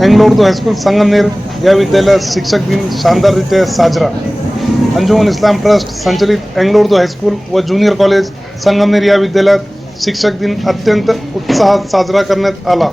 Anglo Urdu high school Sangamner या विद्यालयात शिक्षक दिन शानदाररीत्या साजरा. अंजुमन इस्लाम ट्रस्ट संचलित एंग्लो उर्दू हाईस्कूल व ज्युनियर कॉलेज संगमनेर या विद्यालयात शिक्षक दिन अत्यंत उत्साहात साजरा करण्यात आला.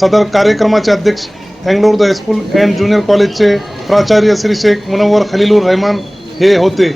सदर कार्यक्रमाचे अध्यक्ष Anglo Urdu high school and junior कॉलेजचे प्राचार्य श्री शेख मुनव्वर खलीलुर रहमान हे होते.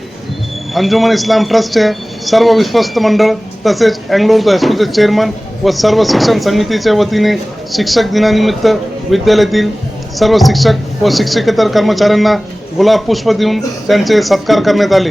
अंजुमन इस्लाम ट्रस्टचे सर्व विश्वस्त मंडळ तसेच एंग्लो उर्दू हायस्कूलचे चेअरमन व सर्व शिक्षण समितीच्या वतीने शिक्षक दिनानिमित्त विद्यालयातील सर्व शिक्षक व शिक्षकेतर कर्मचाऱ्यांना गुलाब पुष्प देऊन त्यांचे सत्कार करण्यात आले.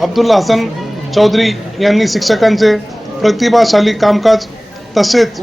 अब्दुल्ला हसन चौधरी यांनी शिक्षकांचे प्रतिभाशाली कामकाज तसेच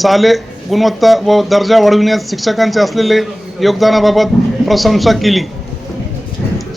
शालेय गुणवत्ता व दर्जा वाढविण्यात शिक्षकांचे असलेले योगदानाबाबत प्रशंसा केली.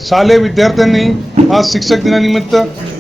शालेय विद्यार्थ्यांनी आज शिक्षक दिनानिमित्त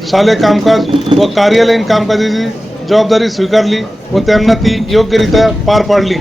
शालेय कामकाज व कार्यालयीन कामकाजाची जबाबदारी स्वीकारली व त्यांना ती योग्यरित्या पार पाडली.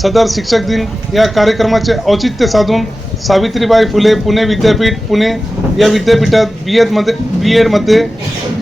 सदर शिक्षक दिन या कार्यक्रमाचे औचित्य साधून सावित्रीबाई फुले पुणे विद्यापीठ पुणे या विद्यापीठात बी एडमध्ये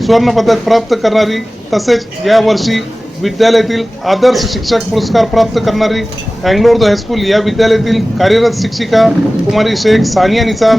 सुवर्णपदक प्राप्त करणारी तसेच यावर्षी विद्यालयातील आदर्श शिक्षक पुरस्कार प्राप्त करणारी एंग्लो उर्दू हायस्कूल या विद्यालयातील कार्यरत शिक्षिका कुमारी शेख सानिया निसार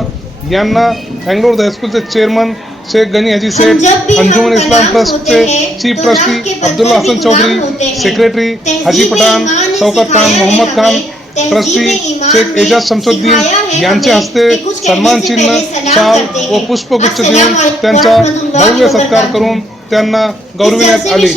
यांना एंग्लो उर्दू हायस्कूलचे चेअरमन शेख गनी हाजी सेठ, अंजुमन इस्लाम ट्रस्टचे chief trustee Abdullah Hasan Chaudhary, secretary Haji Pathan, Shaukat Khan, Mohammed Khan, trustee Sheikh Ejaz Shamsuddin यांचे हस्ते सन्मान चिन्ह, शाल व पुष्पगुच्छ देऊन त्यांचा भव्य सत्कार करून त्यांना गौरविण्यात आले.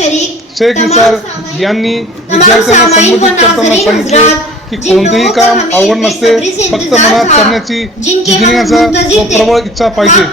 शेख निसार यांनी विद्यार्थ्यांना संबोधित करताना सांगितले की कोणतेही काम अवघड नसते, फक्त मनात करण्याची जिज्ञासा व प्रबळ इच्छा पाहिजे.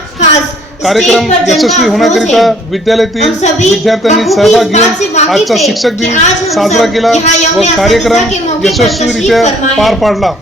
कार्यक्रम यशस्वी होण्याकरिता विद्यालयातील विद्यार्थ्यांनी सहभाग घेऊन आजचा शिक्षक दिन साजरा केला व कार्यक्रम यशस्वीरित्या पार पाडला.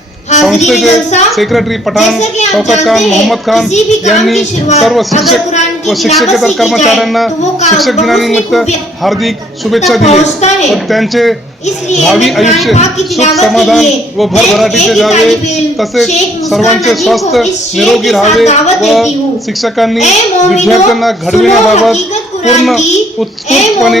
संस्थेचे सेक्रेटरी पठाण, शौकत खान, मोहम्मद खान यांनी सर्व शिक्षक व शिक्षकेतर कर्मचाऱ्यांना शिक्षक दिनानिमित्त हार्दिक शुभेच्छा दिल्या व त्यांचे भावी आयुष्य सुख समाधान व भरभराटीचे जावे तसेच सर्वांचे स्वास्थ्य निरोगी राहावे व शिक्षकांनी विद्यार्थ्यांना घडविण्याबाबत पूर्ण उत्स्फूर्तपणे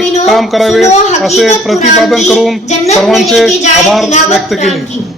काम करावे असे प्रतिपादन करून सर्वांचे आभार व्यक्त केले.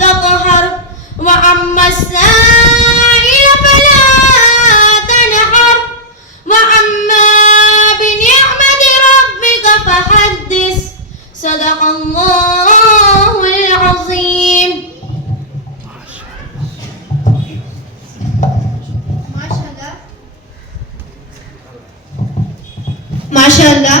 माशाअल्लाह.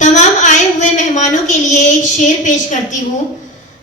तमाम आए हुए मेहमानों के लिए एक शेर पेश करती हूँ.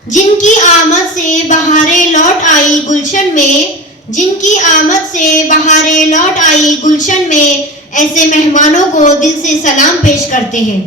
जिनकी आमद से बहारें लौट आई गुलशन में, जिनकी आमद से बहारें लौट आई गुलशन में, ऐसे मेहमानों को दिल से सलाम पेश करते हैं.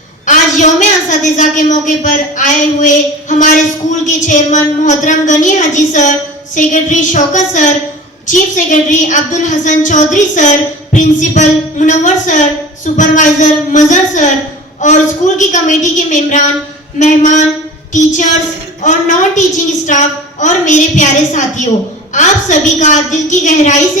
आज यौम असातिज़ा के मौके पर आए हुए हमारे स्कूल के चेयरमैन मोहतरम Gani Haji sir, secretary Shaukat sir, chief secretary Abdul Hasan Chaudhary sir, principal Munawwar sir, supervisor Mazhar sir और स्कूल की कमेटी के मेंबरान, मेहमान, टीचर्स और नॉन टीचिंग स्टाफ और मेरे प्यारे साथियों, आप सभी का दिल की गहराई से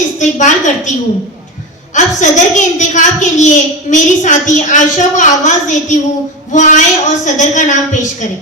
इस्तकबाल करती हूँ. अब सदर के इंतखाब के लिए मेरी साथी आयशा को आवाज देती हूँ, वो आए और सदर का नाम पेश करें.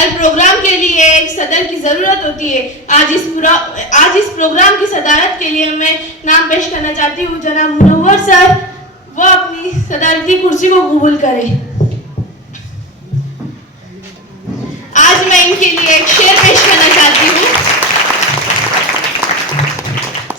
हर प्रोग्राम के लिए एक सदर की ज़रूरत होती है। आज इस प्रोग्राम की सदारत के लिए मैं नाम पेश करना चाहती हूँ जनाब मुनव्वर सर। वो अपनी सदारती कुर्सी को कबूल करें। आज मैं इनके लिए एक शेर पेश करना चाहती हूँ।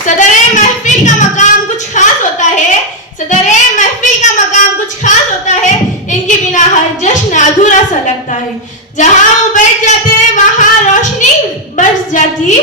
सदरे महफिल का मकाम कुछ खास होता है, सदरे महफिल का मकाम कुछ खास होता है, इनके बिना हर जश्न अधूरा सा लगता है। जहाँ वो बैठ जाते वहाँ रोशनी बरस जाती,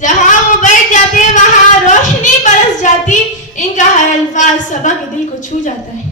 जहाँ वो बैठ जाते वहाँ रोशनी बरस जाती, इनका हर अल्फाज सबा के दिल को छू जाता है।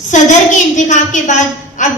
सदर के इंतखाब के बाद अब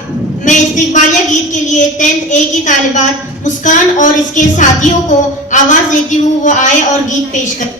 मैं इस्तिकबालिया गीत के लिए 10th A की तालिबात मुस्कान और इसके साथियों को आवाज देती हूँ, वो आए और गीत पेश कर।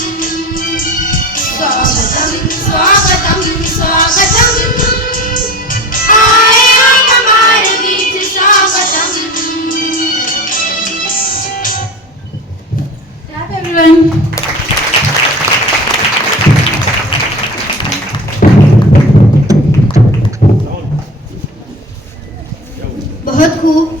बहुत खूब।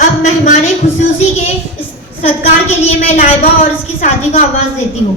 अब मेहमाने खुसूसी के इस सत्कार के लिए मैं लाइबा और इसकी साथी को आवाज देती हूँ।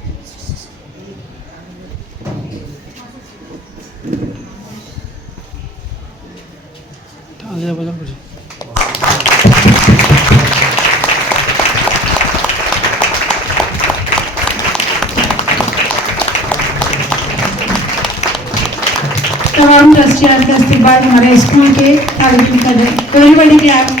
तमाम ट्रस्टियान का इस्तेमाल हमारे स्कूल के तारीफ कर रहे हैं। Everybody clap.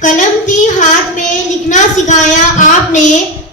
कलम थी हाथ में लिखना सिखाया आपने,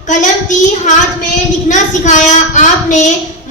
कलम थी हाथ में लिखना सिखाया आपने,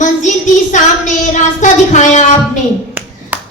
मंजिल थी सामने रास्ता दिखाया आपने।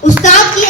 उस्ताद की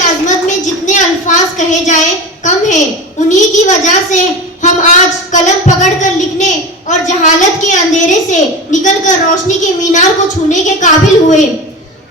अजमत में जितने अल्फाज कहे जाए कम है, उन्हीं की वजह से हम आज कलम पकड़कर लिखने और जहालत के अंधेरे से निकलकर रोशनी के मीनार को छूने के काबिल हुए।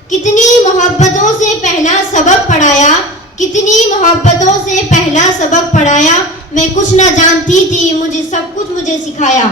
कितनी मोहब्बतों से पहला सबक पढ़ाया, कितनी मोहब्बतों से पहला सबक पढ़ाया, मैं कुछ न जानती थी मुझे सब कुछ मुझे सिखाया।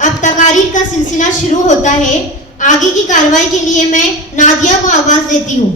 अब तकारीर का सिलसिला शुरू होता है। आगे की कार्रवाई के लिए मैं नादिया को आवाज देती हूँ।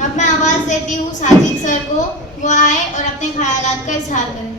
अब मैं आवाज देती हूँ साजिद सर को, वो आए और अपने ख्यालात का इजहार करें।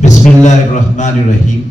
बिस्मिल्लाहिर्रहमानिर्रहीम।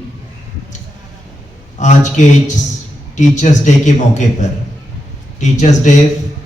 आज के टीचर्स डे के मौके पर, टीचर्स डे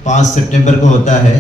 5 सितंबर को होता है,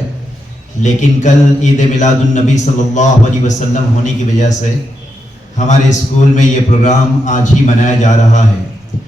लेकिन कल ईद मिलादुन्नबी सल्लल्लाहु अलैहि वसल्लम होने की वजह से हमारे स्कूल में ये प्रोग्राम आज ही मनाया जा रहा है।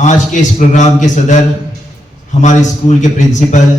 आज के इस प्रोग्राम के सदर हमारे स्कूल के प्रिंसिपल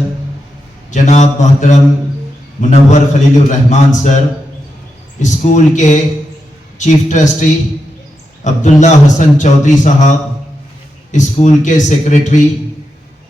जनाब मोहतरम मुनव्वर खलीलुर रहमान सर, स्कूल के चीफ ट्रस्टी अब्दुल्ला हसन चौधरी साहब, स्कूल के सेक्रेटरी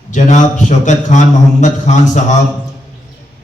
जनाब शौकत खान मोहम्मद खान साहब,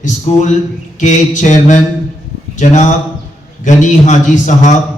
स्कूल के चेयरमैन जनाब गनी हाजी साहब,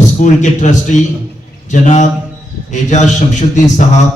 स्कूल के ट्रस्टी जनाब एजाज शमशुद्दीन साहब,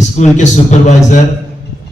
स्कूल के सुपरवाइज़र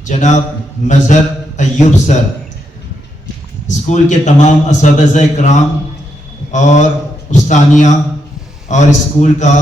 जनाब मज़हर अय्यूब सर, स्कूल के तमाम असातिज़ा कराम और उस्तानिया और स्कूल का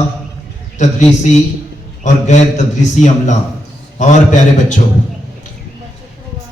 तदरीसी और गैर तदरीसी अमला और प्यारे बच्चों,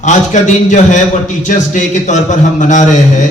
आज का दिन जो है वो टीचर्स डे के तौर पर हम मना रहे हैं।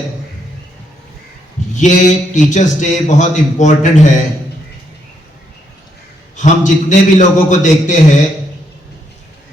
ये टीचर्स डे बहुत इम्पोर्टेंट है। हम जितने भी लोगों को देखते हैं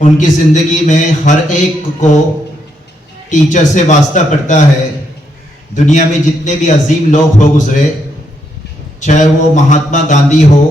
उनकी ज़िंदगी में हर एक को टीचर से वास्ता पड़ता है। दुनिया में जितने भी अजीम लोग हो गुजरे, चाहे वो महात्मा गांधी हो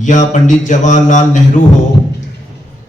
या पंडित जवाहरलाल नेहरू हो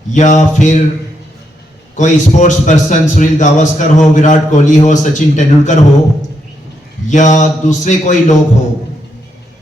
या फिर कोई स्पोर्ट्स पर्सन सुनील गावस्कर हो, विराट कोहली हो, सचिन तेंदुलकर हो या दूसरे कोई लोग हो,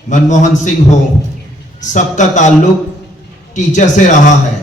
मनमोहन सिंह हो, सबका ताल्लुक टीचर से रहा है।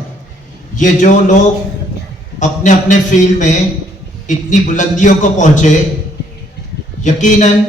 ये जो लोग अपने अपने फील्ड में इतनी बुलंदियों को पहुँचे, यकीनन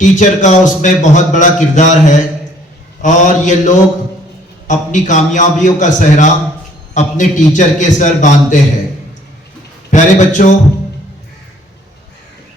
टीचर का उसमें बहुत बड़ा किरदार है और ये लोग अपनी कामयाबियों का सेहरा अपने टीचर के सर बांधते हैं। प्यारे बच्चों,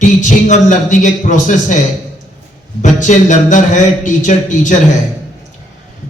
टीचिंग और लर्निंग एक प्रोसेस है। बच्चे लर्नर है, टीचर टीचर है।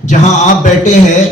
जहां आप बैठे हैं,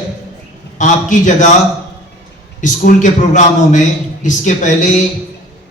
आपकी जगह स्कूल के प्रोग्रामों में, इसके पहले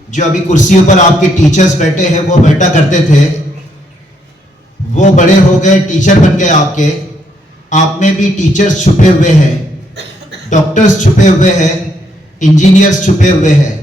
जो अभी कुर्सियों पर आपके टीचर्स बैठे हैं वो बैठा करते थे, वो बड़े हो गए, टीचर बन गए आपके। आप में भी टीचर्स छुपे हुए हैं, डॉक्टर्स छुपे हुए हैं, इंजीनियर्स छुपे हुए हैं।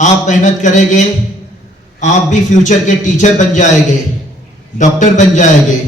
आप मेहनत करेंगे, आप भी फ्यूचर के टीचर बन जाएंगे, डॉक्टर बन जाएंगे।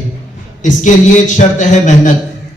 इसके लिए एक शर्त है मेहनत।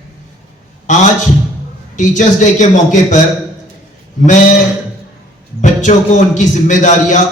आज टीचर्स डे के मौके पर मैं बच्चों को उनकी जिम्मेदारियां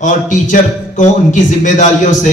और टीचर को उनकी जिम्मेदारियों से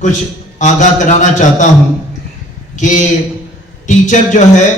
कुछ आगाह कराना चाहता हूं कि टीचर जो है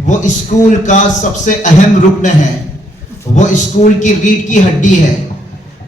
वो स्कूल का सबसे अहम रुकन है। वो स्कूल की रीढ़ की हड्डी है।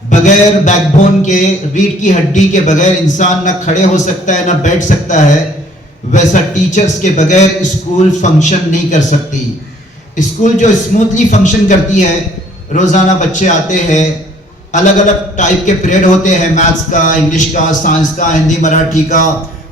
बगैर बैकबोन के, रीढ़ की हड्डी के बगैर इंसान ना खड़े हो सकता है, ना बैठ सकता है। वैसा टीचर्स के बगैर स्कूल फंक्शन नहीं कर सकती। स्कूल जो स्मूथली फंक्शन करती है, रोज़ाना बच्चे आते हैं, अलग अलग टाइप के पीरियड होते हैं, मैथ्स का, इंग्लिश का, साइंस का, हिंदी मराठी का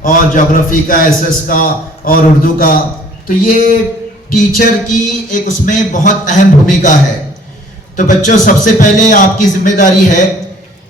और ज्योग्राफी का, एसएस का और उर्दू का। तो ये टीचर की एक उसमें बहुत अहम भूमिका है। तो बच्चों, सबसे पहले आपकी जिम्मेदारी है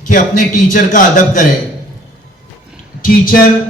कि अपने टीचर का अदब करें। टीचर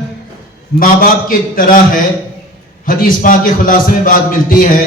माँ बाप के तरह है। हदीस पाक के खुलासे में बात मिलती है,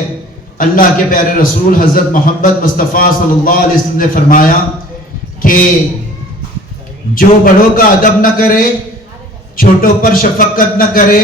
अल्लाह के प्यारे रसूल हज़रत मोहम्मद मुस्तफ़ा सल्लल्लाहु अलैहि वसल्लम ने फरमाया कि जो बड़ों का अदब न करे, छोटों पर शफकत न करे,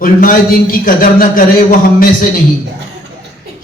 उलमाए दीन की कदर न करे, वो हम में से नहीं।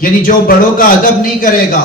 यानी जो बड़ों का अदब नहीं करेगा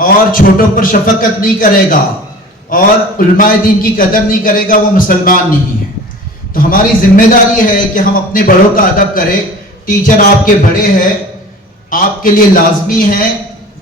और छोटों पर शफकत नहीं करेगा और उलमाए दीन की कदर नहीं करेगा, वो मुसलमान नहीं है। तो हमारी जिम्मेदारी है कि हम अपने बड़ों का अदब करें। टीचर आपके बड़े हैं, आपके लिए लाजमी है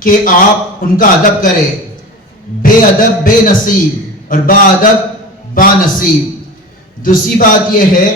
कि आप उनका अदब करें। बेअदब बेनसीब और बाअदब बानसीब। दूसरी बात यह है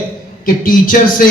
कि टीचर से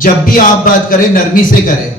जब भी आप बात करें, नरमी से करें।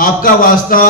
आपका वास्ता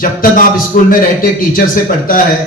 जब तक आप स्कूल में रहते टीचर से पढ़ता है।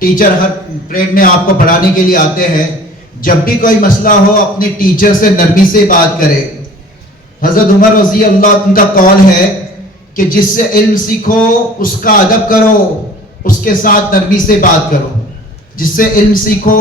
टीचर हर पीरियड में आपको पढ़ाने के लिए आते हैं। जब भी कोई मसला हो, अपने टीचर से नरमी से बात करें। हज़रत उमर रज़ी अल्लाह उनका कौल है कि जिससे इल्म सीखो उसका अदब करो, उसके साथ नरमी से बात करो। जिससे इल्म सीखो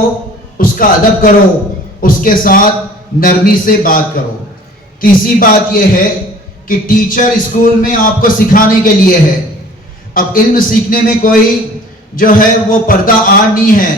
उसका अदब करो, उसके साथ नरमी से बात करो। तीसरी बात यह है कि टीचर स्कूल में आपको सिखाने के लिए है। अब इल्म सीखने में कोई जो है वो पर्दा आड़ नहीं है,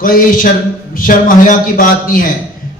कोई शर्म हया की बात नहीं है।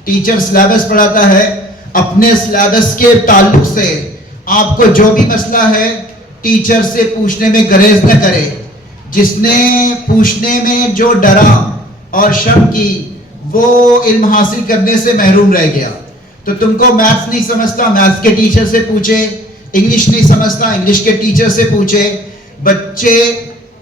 टीचर सिलेबस पढ़ाता है, अपने सिलेबस के ताल्लुक से आपको जो भी मसला है टीचर से पूछने में गरेज न करे। जिसने पूछने में जो डरा और शर्म की, वो इल्म हासिल करने से महरूम रह गया। तो तुमको मैथ्स नहीं समझता, मैथ्स के टीचर से पूछे। इंग्लिश नहीं समझता, इंग्लिश के टीचर से पूछे। बच्चे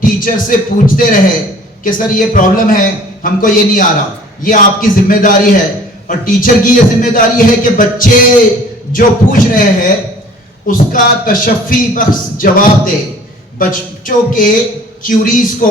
टीचर से पूछते रहे कि सर ये प्रॉब्लम है, हमको ये नहीं आ रहा। ये आपकी जिम्मेदारी है और टीचर की ये जिम्मेदारी है कि बच्चे जो पूछ रहे हैं उसका तशफ़ी बख्श जवाब दे। बच्चों के क्यूरीज को,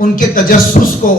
उनके तजस्सुस को,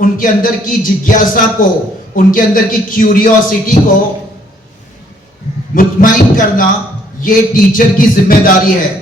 उनके अंदर की जिज्ञासा को, उनके अंदर की क्यूरियोसिटी को मुतमईन करना, ये टीचर की जिम्मेदारी है।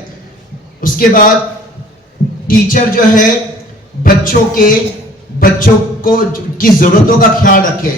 उसके बाद टीचर जो है बच्चों को की ज़रूरतों का ख्याल रखे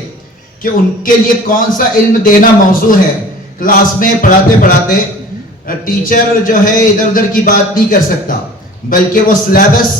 कि उनके लिए कौन सा इल्म देना मौजू है। क्लास में पढ़ाते पढ़ाते टीचर जो है इधर उधर की बात नहीं कर सकता, बल्कि वो सिलेबस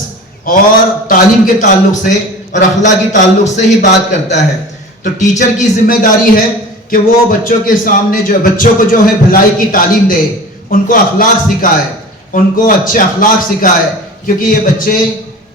और तालीम के ताल्लुक से और अखलाकी ताल्लुक से ही बात करता है। तो टीचर की जिम्मेदारी है कि वो बच्चों के सामने बच्चों को जो है भलाई की तालीम दे, उनको अखलाक सिखाए, उनको अच्छे अखलाक सिखाए, क्योंकि ये बच्चे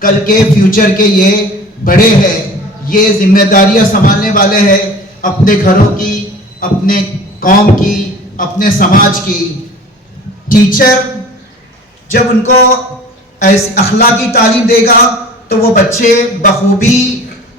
कल के फ्यूचर के ये बड़े हैं, ये जिम्मेदारियां संभालने वाले हैं अपने घरों की, अपने कौम की, अपने समाज की। टीचर जब उनको ऐसी अखलाकी तालीम देगा तो वो बच्चे बखूबी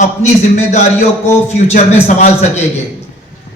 अपनी जिम्मेदारियों को फ्यूचर में संभाल सकेंगे।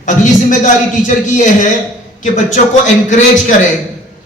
अगली जिम्मेदारी टीचर की यह है कि बच्चों को एनकरेज करे,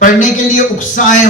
पढ़ने के लिए उकसाएं,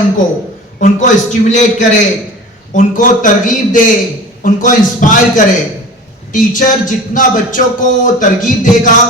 उनको स्टिमुलेट करे, उनको तरगीब दे, उनको इंस्पायर करे। टीचर जितना बच्चों को तरगीब देगा,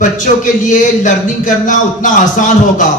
बच्चों के लिए लर्निंग करना उतना आसान होगा।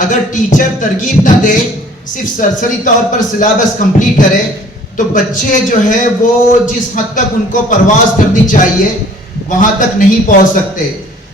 अगर टीचर तरगीब ना दे, सिर्फ सरसरी तौर पर सिलेबस कंप्लीट करे, तो बच्चे जो है वो जिस हद तक उनको परवाज करनी चाहिए वहाँ तक नहीं पहुँच सकते।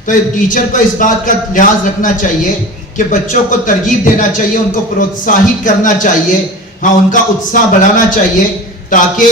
तो टीचर को इस बात का लिहाज रखना चाहिए कि बच्चों को तरगीब देना चाहिए, उनको प्रोत्साहित करना चाहिए, हाँ, उनका उत्साह बढ़ाना चाहिए, ताकि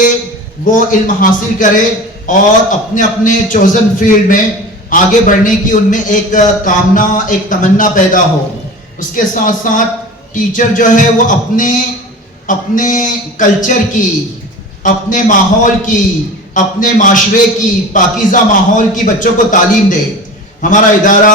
वो इल्म हासिल करे और अपने अपने चोजन फील्ड में आगे बढ़ने की उनमें एक कामना, एक तमन्ना पैदा हो। उसके साथ साथ टीचर जो है वो अपने कल्चर की, अपने माहौल की, अपने माशरे की, पाकीज़ा माहौल की बच्चों को तालीम दे। हमारा इदारा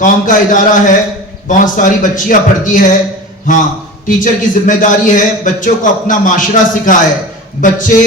कौम का इदारा है, बहुत सारी बच्चियां पढ़ती है, हाँ, टीचर की जिम्मेदारी है बच्चों को अपना माशरा सिखाए। बच्चे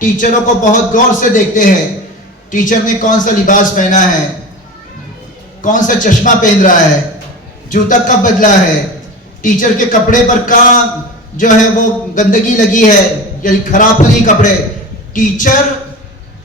टीचरों को बहुत गौर से देखते हैं, टीचर ने कौन सा लिबास पहना है, कौन सा चश्मा पहन रहा है, जूता कब बदला है, टीचर के कपड़े पर कहाँ जो है वो गंदगी लगी है, यानी खराब तो नहीं कपड़े। टीचर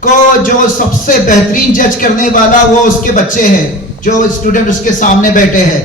को जो सबसे बेहतरीन जज करने वाला वो उसके बच्चे हैं, जो स्टूडेंट उसके सामने बैठे हैं।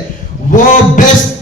वो बेस्ट,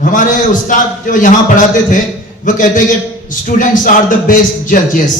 हमारे उस्ताद जो यहाँ पढ़ाते थे वो कहते हैं कि स्टूडेंट्स आर द बेस्ट जजेस।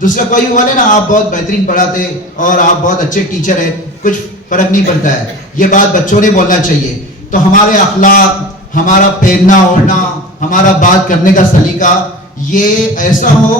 दूसरा कोई भी बोले ना आप बहुत बेहतरीन पढ़ाते और आप बहुत अच्छे टीचर हैं, कुछ फर्क नहीं पड़ता है, ये बात बच्चों ने बोलना चाहिए। तो हमारे अखलाक, हमारा पहनना ओढ़ना, हमारा बात करने का सलीका ये ऐसा हो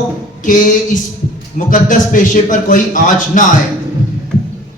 कि इस मुकद्दस पेशे पर कोई आँच ना आए।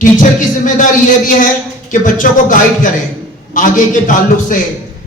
टीचर की जिम्मेदारी ये भी है कि बच्चों को गाइड करें आगे के ताल्लुक से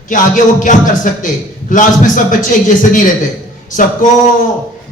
कि आगे वो क्या कर सकते। क्लास में सब बच्चे एक जैसे नहीं रहते, सबको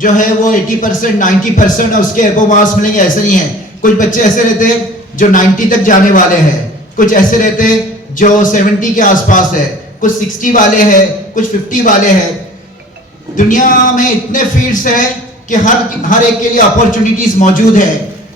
जो है वो 80% 90% उसके एबो मार्क्स मिलेंगे, ऐसे नहीं है। कुछ बच्चे ऐसे रहते हैं जो 90 तक जाने वाले हैं, कुछ ऐसे रहते हैं जो 70 के आसपास है, कुछ 60 वाले हैं, कुछ 50 वाले हैं। दुनिया में इतने फील्ड्स है कि हर एक के लिए अपॉर्चुनिटीज मौजूद है।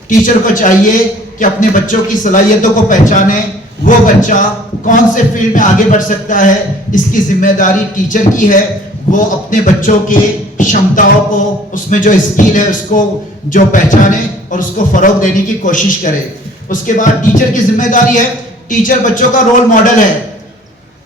टीचर को चाहिए कि अपने बच्चों की सलाहियतों को पहचाने, वो बच्चा कौन से फील्ड में आगे बढ़ सकता है, इसकी जिम्मेदारी टीचर की है। वो अपने बच्चों के क्षमताओं को, उसमें जो स्किल है उसको जो पहचाने और उसको फरोग देने की कोशिश करे। उसके बाद टीचर की जिम्मेदारी है, टीचर बच्चों का रोल मॉडल है,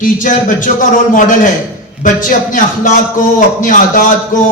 टीचर बच्चों का रोल मॉडल है। बच्चे अपने अखलाक को, अपने आदत को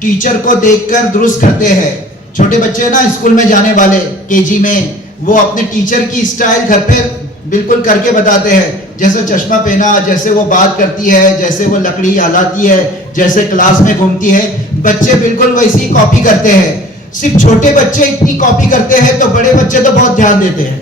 टीचर को देखकर दुरुस्त करते हैं। छोटे बच्चे ना स्कूल में जाने वाले केजी में, वो अपने टीचर की स्टाइल घर पे बिल्कुल करके बताते हैं, जैसे चश्मा पहना, जैसे वो बात करती है, जैसे वो लकड़ी हलाती है, जैसे क्लास में घूमती है, बच्चे बिल्कुल वैसी ही कॉपी करते हैं। सिर्फ छोटे बच्चे इतनी कॉपी करते हैं तो बड़े बच्चे तो बहुत ध्यान देते हैं।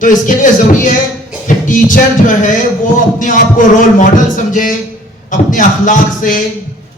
तो इसके लिए जरूरी है कि टीचर जो है वो अपने आप को रोल मॉडल समझे, अपने अखलाक से,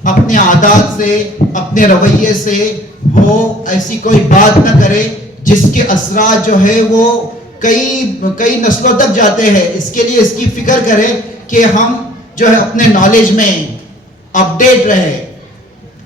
अपने आदत से, अपने रवैये से वो ऐसी कोई बात ना करे जिसके असरात जो है वो कई नस्लों तक जाते हैं। इसके लिए इसकी फिक्र करें कि हम जो है अपने नॉलेज में अपडेट रहे।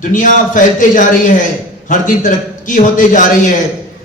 दुनिया फैलते जा रही है, हर दिन तरक्की होते जा रही है।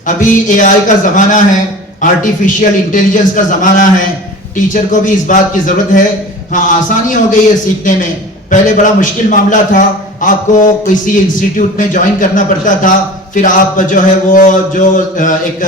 अभी AI का ज़माना है, आर्टिफिशियल इंटेलिजेंस का ज़माना है। टीचर को भी इस बात की ज़रूरत है। हाँ, आसानी हो गई है सीखने में, पहले बड़ा मुश्किल मामला था, आपको किसी इंस्टीट्यूट में ज्वाइन करना पड़ता था, फिर आप जो है वो जो एक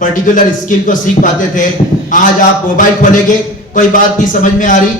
पर्टिकुलर स्किल को सीख पाते थे। आज आप मोबाइल खोलेंगे, कोई बात नहीं समझ में आ रही,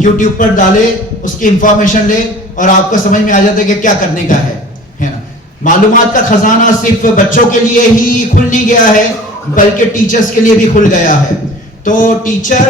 यूट्यूब पर डाले, उसकी इंफॉर्मेशन ले और आपको समझ में आ जाता है कि क्या करने का है ना। मालूमात का खजाना सिर्फ बच्चों के लिए ही खुल नहीं गया है, बल्कि टीचर्स के लिए भी खुल गया है। तो टीचर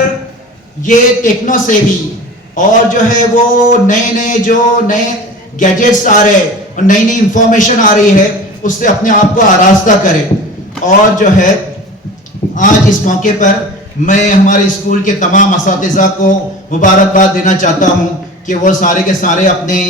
ये टेक्नो सेवी और जो है वो नए गैजेट्स आ रहे हैं और नई इंफॉर्मेशन आ रही है, उससे अपने आप को आरास्ता करें। और जो है आज इस मौके पर मैं हमारे स्कूल के तमाम असातिज़ा को मुबारकबाद देना चाहता हूं कि वो सारे के सारे अपने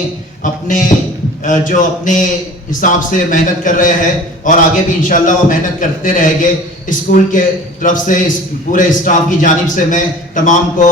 हिसाब से मेहनत कर रहे हैं और आगे भी इंशाल्लाह वो मेहनत करते रहेंगे। स्कूल के तरफ से, इस पूरे स्टाफ की जानिब से मैं तमाम को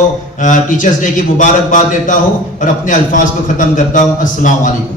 टीचर्स डे की मुबारकबाद देता हूं और अपने अल्फाज को ख़त्म करता हूं। अस्सलाम वालेकुम।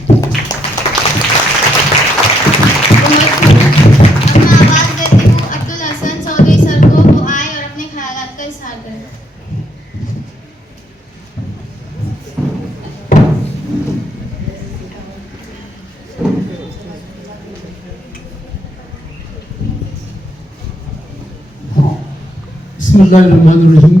बिस्मिल्लाहिर्रहमानिर्रहीम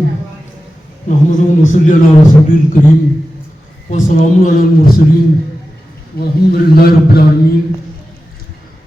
मुहम्मदुर रसूलुल्लाह रसूलुल करीम व सलामुन अलल मुरसलीन वल्हम्दुलिल्लाहि रब्बिल आलमीन।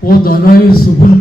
वो दानाए सुबुल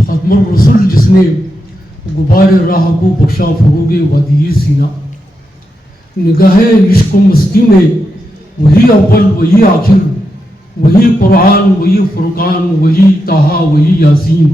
खत्मुर रसूल जिसने गुबार राह को बख्शा फरोगे वादिये सीना। निगाहे इश्क व मस्ती में वही अव्वल वही आखिर, वही कुरान वही फुरकान वही ताहा वही यासीन।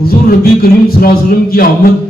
हुजूर नबी करीम सल्लल्लाहु अलैहि वसल्लम की आमद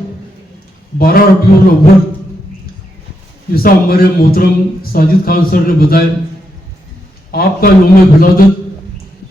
12 रबीउल अव्वल, जैसा हमारे मोहतरम साजिद खान सर ने बताया, आपका यौम विलादत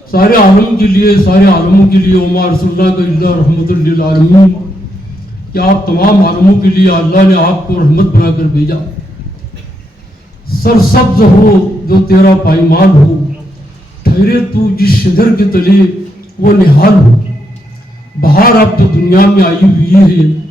सारे आलम के लिए, सारे आलमों के लिए उमा रसूलुल्लाह का इल्ला रहमतुल लिल आलमीन, कि आप तमाम आलमों के लिए अल्लाह ने आपको रहमत बनाकर भेजा। सरसब्ज हो जो तेरा पाईमाल हो, ठहरे तू जिस शजर के तले वो निहाल हो। बहार अब तो दुनिया में आई हुई है,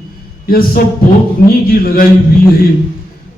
ये सब पौध उन्हीं की लगाई हुई है।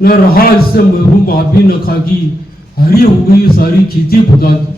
न रहा इससे महरूम आबी न खाकी, हरी हो गई सारी खेती खुदा की।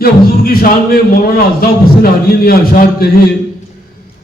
यह हुजूर की शान में मौलाना अल्ताफ हुसैन अली ने अशार कहे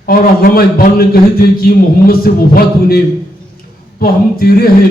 और अल्लामा इकबाल ने कहे थे कि मोहम्मद से वफा तूने तो हम तेरे हैं,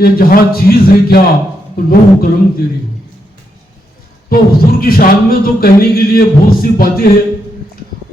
ये जहाँ चीज है क्या तो लोह कलम तेरे। तो हुजूर की शान में तो कहने के लिए बहुत सी बातें हैं।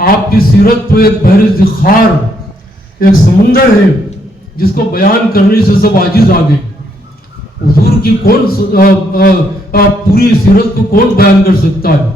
आपकी सीरत तो एक बहर ज़िखार, एक समुंदर है जिसको बयान करने से सब आजिज आ गए। हुजूर की कौन पूरी सीरत को कौन बयान कर सकता है,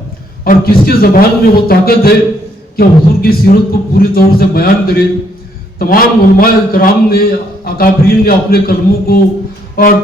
और किसके ज़बान में वो ताकत है कि हुजूर की सीरत को पूरी तौर से बयान करे। तमाम उलमाए कराम ने, अकाबरीन ने अपने कलमों को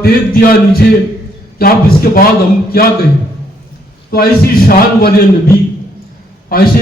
टेक दिया नीचे कि आप इसके बाद हम क्या कहें। तो ऐसी शान वाले नबी, ऐसे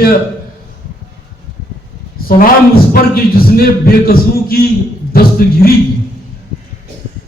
सलाम उस पर कि जिसने बेकसू की दस्तगिरी की,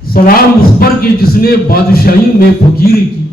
सलाम उस पर कि जिसने बादशाही में फकीरी की,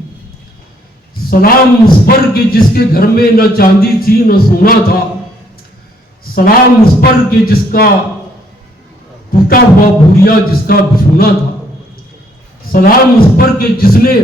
सलाम उस पर कि जिसके घर में न चांदी थी न सोना था, सलाम उस पर कि जिसका टूटा हुआ भूरिया जिसका बिछोना था, सलाम उस पर कि जिसने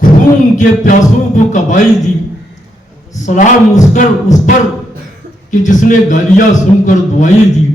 खून के प्यासों को कबाई दी, सलाम उस पर कि जिसने गालियां सुनकर दुआई दी,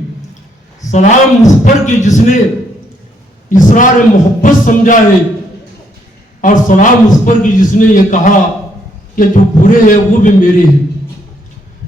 सलाम उस पर कि जिसने इसरार मोहब्बत समझा है, और सलाम उस पर कि जिसने ये कहा कि जो बुरे हैं वो भी मेरे हैं।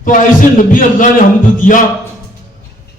तो ऐसे नबी अल्लाह ने हमको दिया।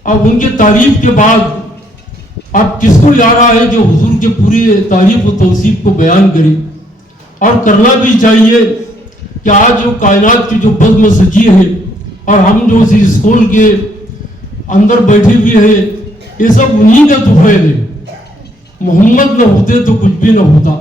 अब उनके तारीफ के बाद अब किसको याद रहा है जो हुजूर के पूरी तारीफ और तौसीफ को बयान करे, और करना भी चाहिए कि आज जो कायनात की जो बज़्म सजी है और हम जो इस स्कूल के अंदर बैठे हुए हैं, ये सब उन्हीं का तुफैल है। मोहम्मद न होते तो कुछ भी न होता,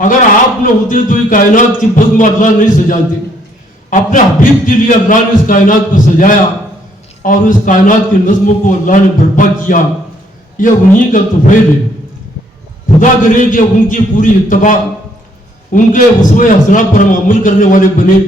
अगर आप न होते तो ये कायनात की बज़्म अल्लाह नहीं सजाते। अपने हबीब के लिए अल्लाह ने इस कायनात को सजाया और इस कायनात के नज़्म को अल्लाह ने बर्पा किया। यह उन्हीं का तुफैल है। खुदा करे कि उनकी पूरी इत्तबा, उनके उसवे हसना पर हम अमल करने वाले बने।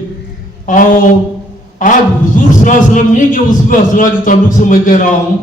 और आज हुजूर सल्लल्लाहु अलैहि वसल्लम ही के उसवे हसना के ताल्लुक से मैं कह रहा हूँ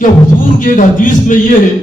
कि हुजूर की एक हदीस में ये है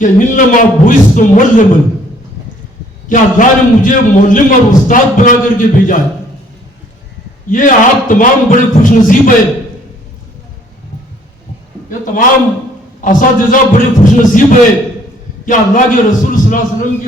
कि इन्नमा बुइस्तु मुअल्लिमन, क्या अल्लाह ने मुझे मुअल्लिम और उस्ताद बना करके भेजा है। ये आप तमाम बड़े खुशनसीब है, ये तमाम असातिज़ा बड़े खुशनसीब है कि अल्लाह के रसूल सल्लल्लाहु अलैहि वसल्लम की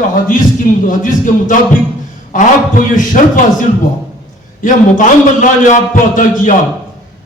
हदीस के मुताबिक आपको ये शर्फ हासिल हुआ, यह मुकाम अल्लाह ने आपको अता किया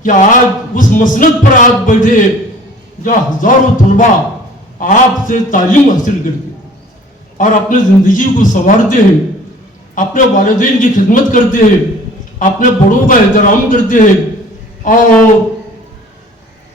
कि आज उस मसनद पर आप बैठे जहाँ हजारों तलबा आपसे तालीम हासिल करते और अपने ज़िंदगी को संवारते हैं, अपने वालिदैन की खिदमत करते हैं, अपने बड़ों का एहतराम करते हैं और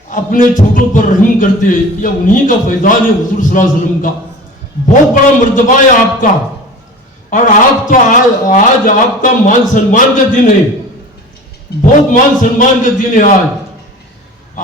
अपने छोटों पर रहम करते हैं। यह उन्हीं का फैज़ान है हुज़ूर सल्लल्लाहु अलैहि वसल्लम का। बहुत बड़ा मर्तबा है आपका, और आप तो आज आपका मान सम्मान का दिन है, बहुत मान सम्मान का दिन है।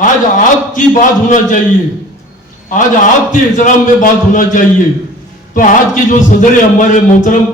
आज आपकी बात होना चाहिए, आज आपके एहतराम में बात होना चाहिए। तो आज के जो सदर है हमारे मोहतरम,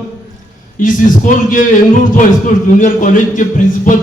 इस स्कूल के एंगलूर स्कूल जूनियर कॉलेज के प्रिंसिपल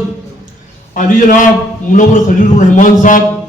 अली जनाब मुनव्वर खलीलुर रहमान साहब,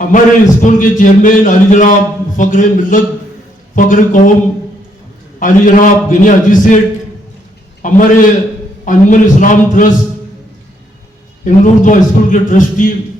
हमारे स्कूल के चेयरमैन अली जनाब फ़ख्र मिल्लत फ़ख्र कौम अली जनाब गनी हाजी सेठ, हमारे अंजुमन इस्लाम ट्रस्ट एंगलूर स्कूल के ट्रस्टी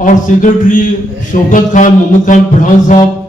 और सेक्रेटरी शौकत खान मोहम्मद खान पठान साहब,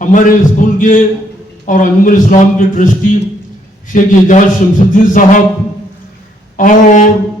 हमारे स्कूल के और अंजुमन इस्लाम के ट्रस्टी शेख एजाज शमसुद्दीन साहब और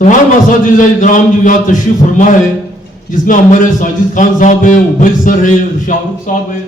तमाम असातिज़ा इकराम जो यहाँ तशरीफ़ फरमा है, जिसमें हमारे साजिद खान साहब है, उबैद सर है, शाहरुख साहब है,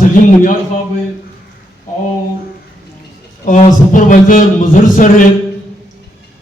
सलीम मुनियार साहब है और सुपरवाइज़र मजहर सर है,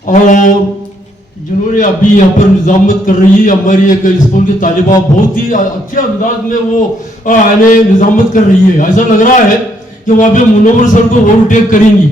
और जिन्होंने अभी यहाँ पर निज़ामत कर रही है हमारी एक स्कूल की तालिबा, बहुत ही अच्छे अंदाज में वो निज़ामत कर रही है। ऐसा लग रहा है कि वो अभी मुनव्वर सर को ओवरटेक करेंगी,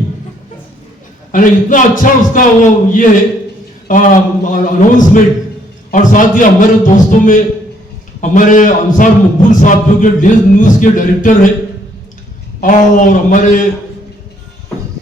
इतना अच्छा उसका वो ये है अनाउंसमेंट। और साथ ही हमारे दोस्तों में हमारे अंसार मकबूल साहब जो कि डेज न्यूज़ के डायरेक्टर है, और हमारे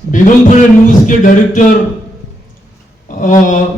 बेगमपुर न्यूज़ के डायरेक्टर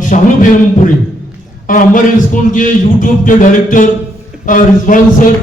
शाहनू बेगमपुरी, और हमारे स्कूल के यूट्यूब के डायरेक्टर रिजवान सर,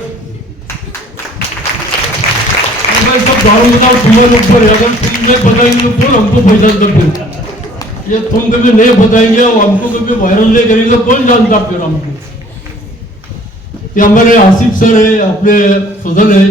मैं सब दारोमदार तुम्हारे ऊपर है, अगर तुम नहीं बताएंगे तो कौन हमको पहचानता फिर? ये तुम कभी नहीं बताएंगे और हमको कभी वायरल नहीं करेंगे तो कौन जानता फिर हमको? ये हमारे आसिफ सर है, अपने फजल है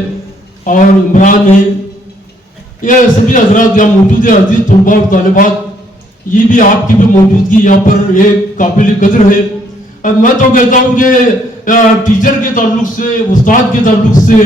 और इमरान है, ये सभी हजरात यहाँ मौजूद है, अजीज तलबा और तालिबात, ये भी आपकी भी मौजूदगी यहाँ पर एक काबिल कदर है। मैं तो कहता हूँ कि टीचर के ताल्लुक से, उस्ताद के ताल्लुक से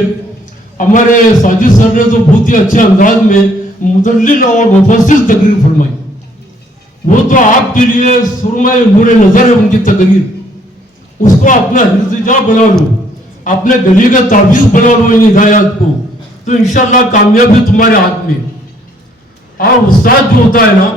हमारे साजिद सर ने तो बहुत ही अच्छे अंदाज में मुदल्लिल और मुफस्सिल तकरीर फरमाई। वो तो आपके लिए सुरमाए नूरे नजर है उनकी तकरीर, उसको अपना हिर्जा बना लो, अपने गली का ताबीज बना लो इन हिदायत को, तो इंशाल्लाह कामयाबी तुम्हारे हाथ में। और उस्ताद जो होता है ना,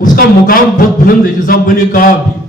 उसका मुकाम बहुत बुलंद है, जैसा मैंने कहा अभी,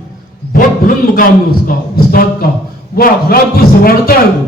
बहुत बुलंद मुकाम है उसका, उस्ताद का। वो अखलाक को संवारता है वो,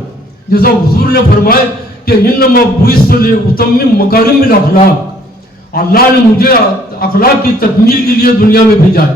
जैसा हुजूर ने फरमाया कि इन्नमा बुइस्तु लिउतम्मिम मकारिमिल अखलाक, अल्लाह ने मुझे अखलाक की तकमील के लिए दुनिया में भेजा है।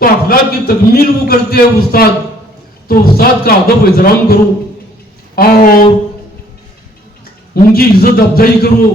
तो अखलाक की तकमील वो करते हैं उस्ताद, तो उस्ताद का अदब एहतराम करो और उनकी इज्जत अफजाई करो,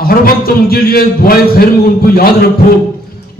हर वक्त उनके लिए दुआए खैर में उनको याद रखो,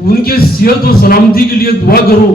उनके सेहत और सलामती के लिए दुआ करो,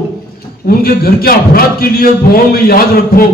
उनके घर के अफराद के लिए दुआओं में याद रखो।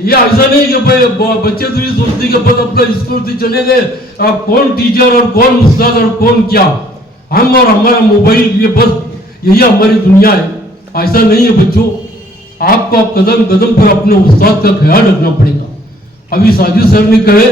ये ऐसा नहीं कि भाई बच्चे तो ये सोचते कि बस अपना स्कूल से चले गए, कौन टीचर और कौन उस्ताद और कौन क्या, हम और हमारा मोबाइल, ये बस यही हमारी दुनिया है। ऐसा नहीं है बच्चों, आपको आप कदम कदम पर अपने उस्ताद का ख्याल रखना पड़ेगा। अभी साजिद सर ने कहे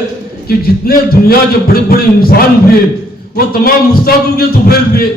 कि जितने दुनिया के बड़े बड़े इंसान हुए वो तमाम उस्तादों के तुफैल हुए।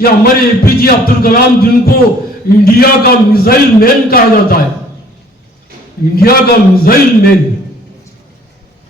या हमारे APJ अब्दुल कलाम, जिनको इंडिया का मिसाइल मैन कहा जाता है, इंडिया का मिसाइल मैन,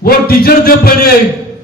वो टीचर थे पहले,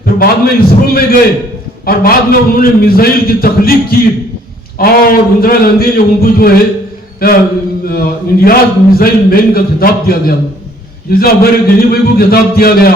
फिर बाद में इसरो में गए और बाद में उन्होंने मिसाइल की तख्लीक की और इंदिरा गांधी ने उनको जो है इंडिया मिसाइल मैन का खिताब दिया गया, जैसे हमारे गनी भाई को खिताब दिया गया,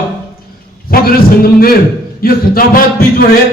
फख्र संगमनेर। ये खिताबात भी जो है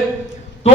तो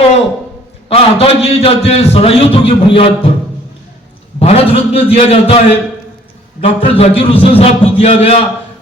अता किए जाते हैं सलाहियतों की बुनियाद पर। भारत रत्न दिया जाता है, डॉक्टर जाकिर हुसैन साहब को दिया गया,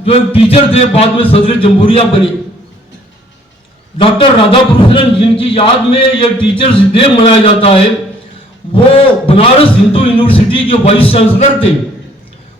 जो एक टीचर थे, बाद में सदर जमहूरिया बने। डॉक्टर राधाकृष्णन, जिनकी याद में यह टीचर्स डे मनाया जाता है, वो बनारस हिंदू यूनिवर्सिटी के वाइस चांसलर थे।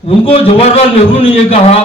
उनको जवाहरलाल नेहरू ने यह कहा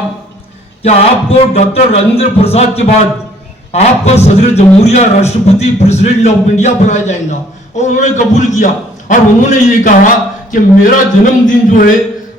कि आपको डॉक्टर राजेंद्र प्रसाद के बाद आपको सदर जमहूरिया, राष्ट्रपति, प्रेसिडेंट ऑफ इंडिया बनाया जाएगा, और उन्होंने कबूल किया। और उन्होंने ये कहा कि मेरा जन्मदिन जो है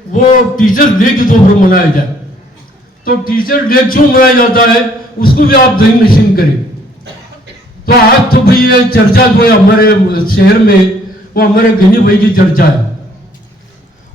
वो टीचर डे के तौर पर मनाया जाए। तो टीचर डे क्यों मनाया जाता है उसको भी आप ज़हन नशीन करें। तो आज तो भाई ये चर्चा जो है हमारे शहर में, वो हमारे गनी भाई की चर्चा है।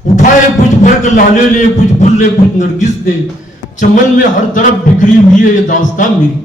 उठाए कुछ वर्ग लाले ने, कुछ बुल्ले, कुछ नरगिस ने, चमन में हर तरफ बिखरी हुई है ये दास्तां मेरी।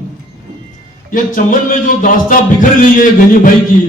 ये चमन में जो दास्तां बिखर गई है गनी भाई की,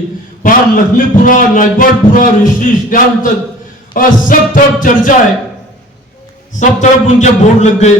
पार लक्ष्मीपुरा, नाजबाटपुरा, ऋषि स्टैंड तक, और सब तरफ चर्चा है, सब तरफ उनके बोर्ड लग गए।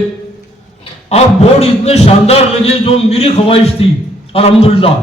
और बोर्ड इतने शानदार लगे जो मेरी ख्वाहिश थी, अल्हम्दुलिल्लाह,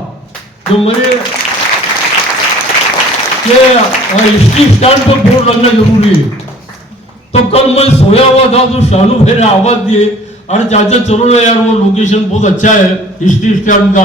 जो मेरे हिस्ट्री स्टैंड पर बोर्ड लगना जरूरी है। तो कल मैं सोया हुआ था तो शानू भाई ने आवाज दिए, अरे चाचा चलो ना यार, वो लोकेशन बहुत अच्छा है हिस्ट्री स्टैंड का,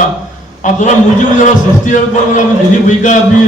अब जरा मुझे भी जरा सस्ती दिलीप भाई का अभी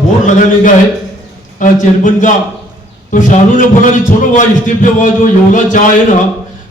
बोर्ड लगाने का है चेयरमैन का। तो शानू ने बोला कि चलो वहाँ स्टेप पे वहाँ जो योला चाय है ना,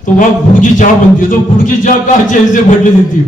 तो वहाँ गुड़ की चाय बनती है, तो गुड़ की चाय कहाँ चेन से बढ़ने देती है।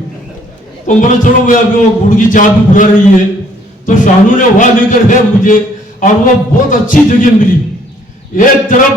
तो बोला चलो भाई अभी वो गुड़ की चाय भी बुला रही है। तो शानू ने वहाँ लेकर गए मुझे, और वो बहुत अच्छी जगह मिली। एक तरफ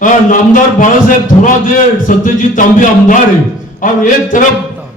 नामदार बाला साहेब थोरादेर, सत्यजीत तांबे आमदार है, और एक तरफ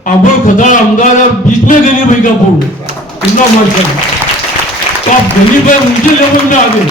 अमर खदार आमदार है, और बीच में गली भाई का बोर्ड। इतना माशाल्लाह। तो आप गली भाई उनके लेवल में आ गए,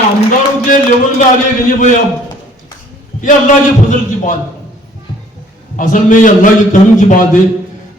आमदारों के लेवल में आ गए गली भाई। अब ये अल्लाह के फजल की बात है, असल में ये अल्लाह के करम की बात है।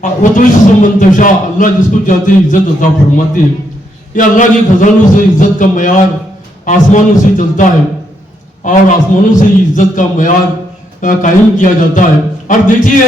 वो तो इस मंतशा, अल्लाह जिसको चाहते हैं इज्जत अता फरमाते हैं। ये अल्लाह के खजानों से इज्जत का मयार आसमानों से चलता है, और आसमानों से इज्जत का मयार कायम किया जाता है। और देखिए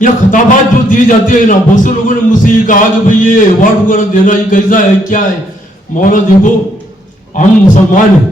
ये खिताबात जो दी जाती है ना, बहुत से लोगों ने मुझसे ये कहा कि भाई ये अवार्ड वगैरह देना ये कैसा है, क्या है। मौला देखो, हम मुसलमान हैं,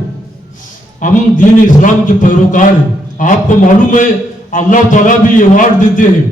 हम दीन इस्लाम के पैरोकार हैं। आपको मालूम है अल्लाह ताला भी अवार्ड देते हैं।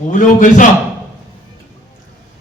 बोले वो कैसा?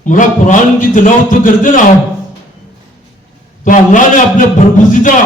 मुरा कुरान की तिलावत तो करते ना आप, तो अल्लाह ने अपने बरगुज़िदा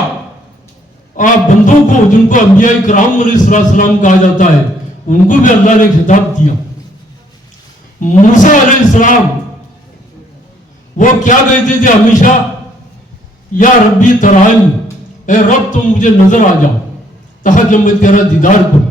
बंदों को, जिनको अंबिया इकराम अलैहिस्सलाम कहा जाता है, उनको भी अल्लाह ने खिताब दिया। मूसा अलैहिस्सलाम वो क्या कहते थे हमेशा? या रब्बी तरानी, ए रब तुम मुझे नजर आ जाओ ताकि मैं तेरा दीदार करूं।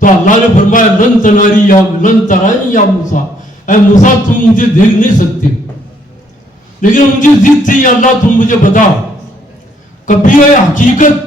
तो अल्लाह ने फरमाया लन तरानी या मूसा, ए मूसा तुम मुझे देख नहीं सकते, लेकिन मुझे जिद थी अल्लाह तुम मुझे बताओ कभी ये हकीकत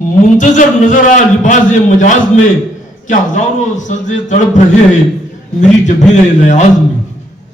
मुंतजर नजर आया लिबास मजाज में क्या हजारों सजदे तड़प रहे हैं मेरी जबीन नयाज में।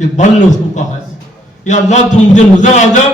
ये बल ने उसको कहा है, या अल्लाह तुम मुझे नजर आ जा,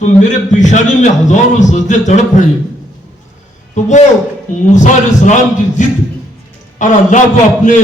तो मेरे पेशानी में हजारों सजदे तड़प रहे। तो वो मूसा अलैहिस्सलाम की जिद और अल्लाह को अपने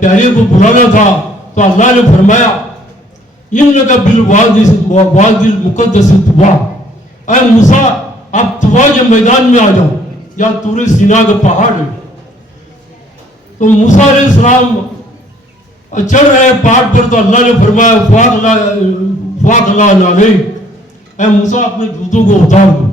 प्यारे को बुलाना था, तो अल्लाह ने फरमाया इन्नका बिल वादिल मुक़द्दस तुवा, ऐ मूसा आप तुवा के मैदान में आ जाओ, या तूरे सीना का पहाड़ है। तो मूसा अलैहिस्सलाम चढ़ रहे पहाड़ पर, तो अल्लाह ने फरमाया फाकला नाले, ऐ मूसा अपने जूतों को उतार दो।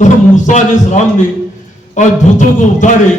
तो मूसा अलैहिस्सलाम ने और जूतों को उतारे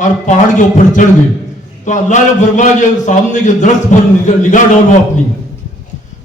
और पहाड़ के ऊपर चढ़ गए। तो अल्लाह ने फरमाया कि सामने के दरख्त पर निगाह डालो अपनी।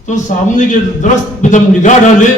तो सामने के दरख्त पर जब निगाह डाले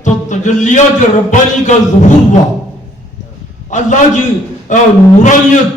तो तजल्लियात रब्बानी का ज़ुहूर हुआ, अल्लाह की नूरानियत।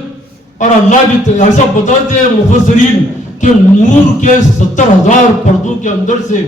और अल्लाह की ऐसा बताते हैं मुफस्सिरीन कि नूर के 70,000 पर्दों के अंदर से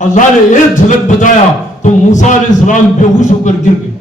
अल्लाह ने एक झलक बताया तो मूसा अलैहिस्सलाम बेहोश होकर गिर गए।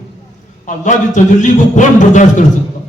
अल्लाह की तजल्ली को कौन बर्दाश्त कर सकता?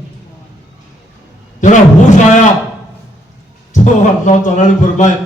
जरा होश आया तो अल्लाह ताला ने फरमाया,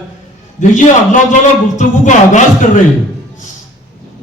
देखिए अल्लाह ताला गुफ्तगू का आगाज कर रहे हैं।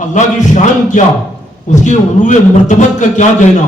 अल्लाह की शान क्या, उसके उलूए मर्तबत का क्या कहना,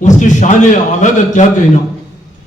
उसके शान आला का क्या कहना।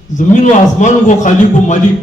जमीन और आसमानों को खालिक को मालिक,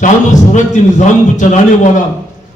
चांद और सूरज के निजाम को चलाने वाला,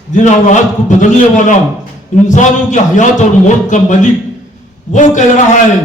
दिन और रात को बदलने वाला, इंसानों की हयात और मौत का मालिक, वो कह रहा है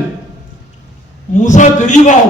मूसा करीब आओ।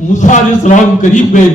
मूसा अलैहिस्सलाम करीब गए,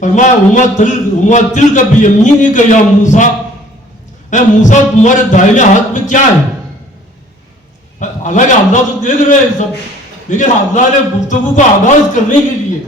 फरमाया उमा तिल का बियमीनी का या मूसा, ऐ मूसा तुम्हारे दाहिने हाथ में क्या है? हालांकि अल्लाह तो देख रहे हैं सब, लेकिन अल्लाह ने गुफ्तगू का आगाज करने के लिए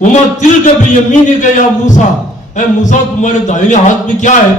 उमा तिल का बियमीनी का या मूसा, ऐ मूसा तुम्हारे दाहिने हाथ में क्या है?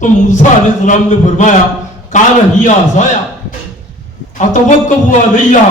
तो मूसा अलैहिस्सलाम ने फरमाया काल हिया असाया अतवक्कु अलैया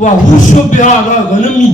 व हुशु बिहा अला गनमी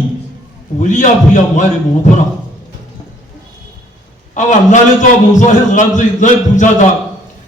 वलिया फिया मारे मोहरा। अब अल्लाह ने तो मूसा अलैहिस्सलाम से इतना ही पूछा था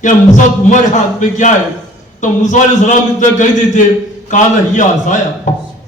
कि मूसा तुम्हारे हाथ में क्या है? तो मूसा अलैहिस्सलाम इतना कह देते काल हिया असाया,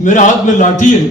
मेरे हाथ में लाठी है।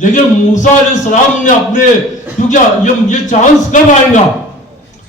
लेकिन मूसा अलैहिस्सलाम ने अपने, क्योंकि ये चांस कब आएगा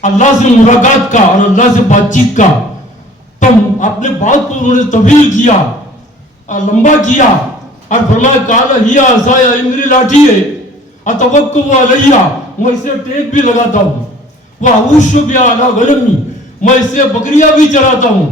अल्लाह से मुलाकात का और अल्लाह से बातचीत का, तो अपने बात को उन्होंने तवील किया और लंबा किया और फरमाया काला हिया असाया, मेरी लाठी है, अतवक्कु अलैया, मैं इसे टेक भी लगाता हूँ, वह अऊशु बिहा अला गनमी, मैं इससे बकरियां भी चराता हूँ,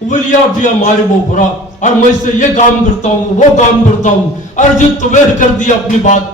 वलिया भी हमारे बोफरा, और मैं इससे ये काम करता हूँ वो काम करता हूँ। और जो तुम्हें कर दिया अपनी बात,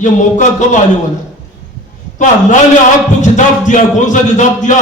ये मौका कब आने वाला? तो अल्लाह ने आपको खिताब दिया, कौन सा खिताब दिया?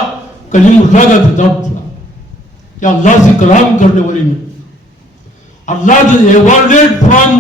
कलीमुल्लाह का खिताब दिया कि अल्लाह से कलाम करने वाले ने, अल्लाह के एवॉर्डेड फ्रॉम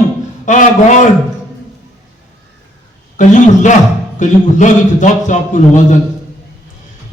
गॉड, कलीमुल्लाह की किताब से आपको नवाजा गया।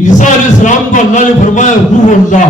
ईसा अलैहिस्सलाम को अल्लाह ने फरमाया रूह अल्लाह,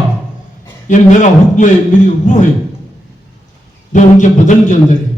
ये मेरा हुक्म है, मेरी रूह है जो उनके बदन के अंदर है।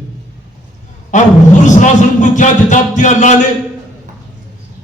और हुजूर सल्लल्लाहु अलैहि वसल्लम को क्या किताब दिया अल्लाह ने?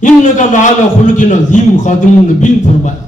इन्नका लअला खुल्किन अज़ीम खातिमुन नबीन, फरमाया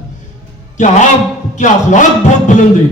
कि आपके अखलाक बहुत बुलंद है,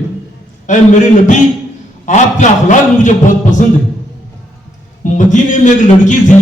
ऐ मेरे नबी आपके अखलाक मुझे बहुत पसंद है। मदीने में एक लड़की थी,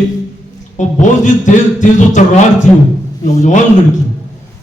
वो बहुत ही तेज और तर्रार थी, वो नौजवान लड़की,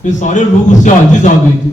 ये सारे लोग उससे आजिज आ गए थे।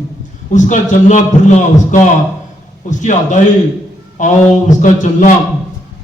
उसका चलना फिरना, उसकी अदाई और उसका चलना,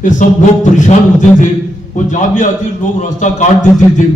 ये सब लोग परेशान होते थे। वो जा भी आती लोग रास्ता काट देते थे।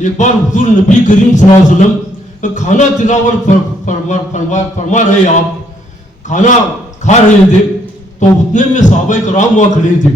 एक बार हुजूर नबी करीम सल्लल्लाहु अलैहि वसल्लम खाना तिलावत फरमा रहे, आप खाना खा रहे थे, तो उतने में सहाबा किराम वहाँ खड़े थे।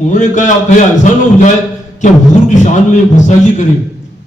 उन्होंने कहा कहीं ऐसा ना हो जाए कि हुजूर की शान में गुस्ताखी करे।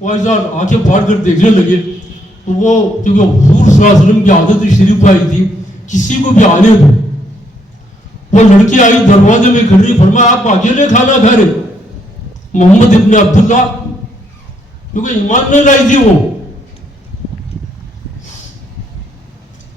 वो ऐसा आंखें फाड़ कर देखने लगे तो वो, क्योंकि हुजूर सल्लल्लाहु अलैहि वसल्लम की आदत शरीफ आई थी किसी को भी आने दो। वो लड़की आई दरवाजे में खड़ी, फरमाया आप अकेले खाना खा रहे? मोहम्मद इब्न अब्दुल्ला, क्योंकि ईमान नहीं लाई थी वो।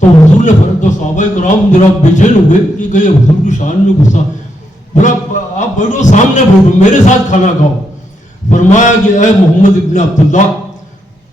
तो हुजूर ने तो सहाबाए किराम जरा बेचैन हो गए कि कहीं हुजूर की शान में गुस्सा। बोला आप बैठो सामने बैठो मेरे साथ खाना खाओ। फरमाया कि ऐ मोहम्मद इब्न अब्दुल्ला,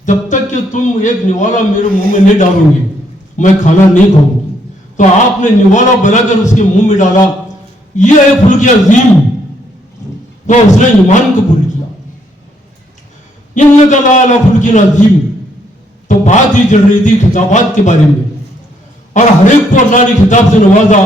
जब तक कि तुम एक निवाला मेरे मुंह में नहीं डालोगे मैं खाना नहीं खाऊंगी। तो आपने निवाला बनाकर उसके मुंह में डाला, ये है खुल्क अजीम। तो उसने ईमान कबूल किया। इन्नका लअला खुल्किन अजीम। तो बात ही चल रही थी खिताबात के बारे में, और हर एक को अल्लाह ने खिताब से नवाजा।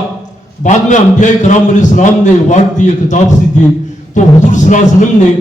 बाद में अंबिया कराम अलैहिस्सलाम ने अवार्ड दिए, खिताब से दिए। तो हुजूर सल्लल्लाहु अलैहि वसल्लम ने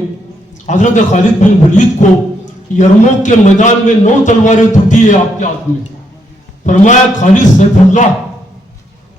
हजरत खालिद बिन वलीद को यरमूक के मैदान में 9 तलवारें टूटी है आपके हाथ में। फरमाया खालिद सैफुल्लाह,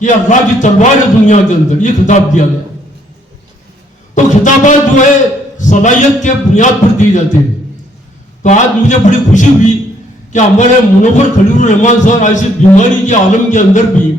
ये अल्लाह की तलवार है दुनिया के अंदर, ये खिताब दिया गया। तो खिताबात जो है सलाहियत के बुनियाद पर दिए जाते हैं। तो आज मुझे बड़ी खुशी हुई कि हमारे मुनव्वर खलीलुर रहमान साहब ऐसी बीमारी के आलम के अंदर भी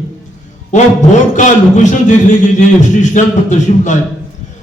वो बोर्ड का लोकेशन देखने के लिए हिस्ट्री स्टैंड पर तशरीफ लाए,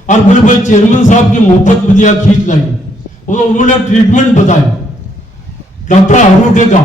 और बड़े बड़े चेयरमैन साहब की मोहब्बत बदिया खींच लाई। और उन्होंने ट्रीटमेंट बताया डॉक्टर आरोटे का।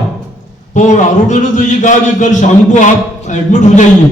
तो आरोटे ने तो ये कहा कि कल शाम को आप एडमिट हो जाइए,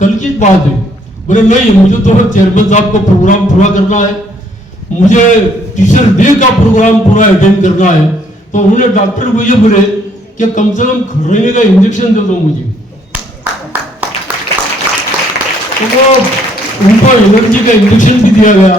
कल की बात है। बोले नहीं, मुझे तो फिर चेयरमैन साहब का प्रोग्राम पूरा करना है, मुझे टीचर डे का प्रोग्राम पूरा अटेंड करना है। तो उन्होंने डॉक्टर को ये बोले कि कम से कम खड़ने का इंजेक्शन दे दो मुझे। तो वो उनको एनर्जी का इंजेक्शन भी दिया गया।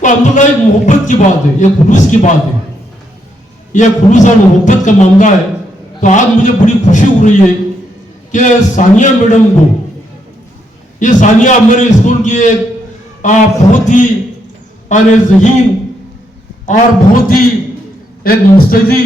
तो अब्दुल्ला एक मोहब्बत की बात है, ये खुलूस की बात है, ये खुलूस और मोहब्बत का मामला है। तो आज मुझे बड़ी खुशी हो रही है कि सानिया मैडम को, ये सानिया हमारे स्कूल की एक बहुत ही ज़हीन और बहुत ही एक मुस्तदी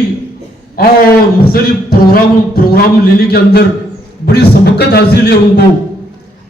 और मुख्तलिफ प्रोग्राम लेने के अंदर बड़ी सबकत हासिल है उनको।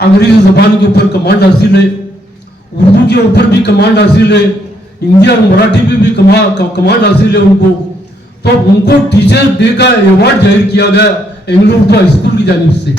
अंग्रेजी जबान के ऊपर कमांड हासिल है, उर्दू के ऊपर भी कमांड हासिल है, हिंदी और मराठी में भी कमांड हासिल है उनको। तो उनको टीचर डे का अवार्ड जाहिर किया गया एंग्लो उर्दू हाई स्कूल की जानिब से।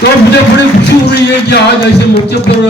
तो मुझे बड़ी खुशी हो रही है कि आज ऐसे मौके पर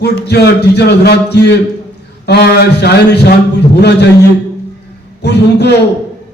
कुछ टीचर हजरात की शायर शान कुछ होना चाहिए, कुछ उनको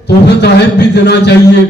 तोहफे तहफ भी देना चाहिए।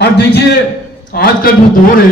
अब देखिए आज का जो दौर है,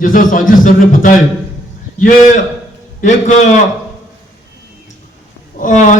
जैसा साजिद सर ने बताया, ये एक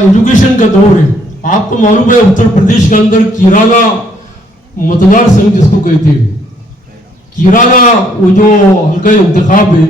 एजुकेशन का दौर है। आपको मालूम है उत्तर प्रदेश के अंदर किराना मतदार संघ जिसको कहते हैं, किराना वो जो हल्का इंतखाब है,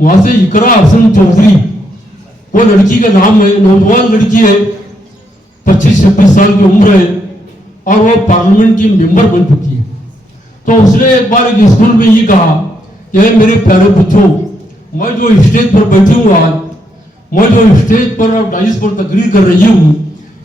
वहां से इकरा हसन चौधरी वो लड़की का नाम है, नौजवान लड़की है, 25-26 साल की उम्र है, और वो पार्लियामेंट की मेंबर बन चुकी है। तो उसने एक बार एक स्कूल में ये कहा कि मेरे प्यारे बच्चों, मैं जो स्टेज पर बैठी हूँ आज, मैं जो स्टेज पर और डाइस पर तकरीर कर रही हूँ,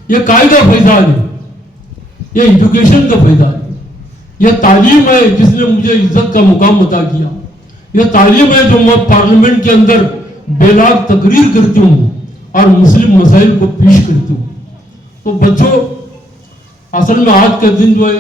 ये काय का फैजान है, ये एजुकेशन का फैजान है, ये तालीम है जिसने मुझे इज्जत का मुकाम अता किया, ये तालीम है जो मैं पार्लियामेंट के अंदर बेलाग तकरीर करती हूँ और मुस्लिम मसाइल को पेश करती हूँ। तो बच्चों, असल में आज का दिन जो है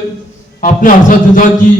अपने असातिज़ा की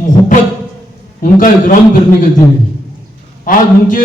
मोहब्बत, उनका इकराम करने का दिन है। आज उनके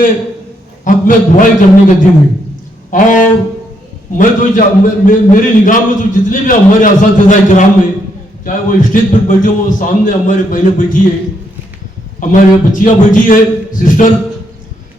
हक में दुआएं करने का दिन है। और मैं तो मेरी निगाह में तो जितने भी हमारे असातिज़ा इकराम है, चाहे वो स्टेज पर बैठे हो, सामने हमारे बहनें बैठी है, हमारे बच्चियां बैठी है, सिस्टर,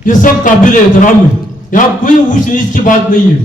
ये सब काबिल एहतराम है। यहाँ कोई ऊंच नीच की बात नहीं है।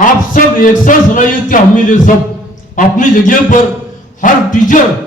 आप सब एक सा सलाहियत के हामिल है, सब अपनी जगह पर, हर टीचर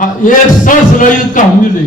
एक सा सलाहियत का हामिल है।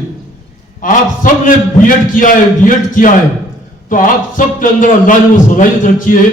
आप सब ने बीएड किया है, डीएड किया है, तो आप सब के अंदर अल्लाह ने वो सलाहियत रखी है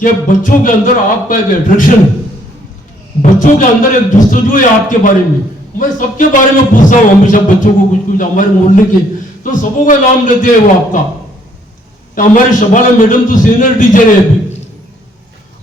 कि बच्चों के अंदर आपका एक अट्रैक्शन, बच्चों के अंदर एक जस्तजू है आपके बारे में। मैं सबके बारे में पूछता हूँ हमेशा बच्चों को, कुछ कुछ हमारे मोहल्ले के, तो सबों का नाम लेते हैं वो आपका। हमारे शबाना मैडम तो सीनियर टीचर है अभी,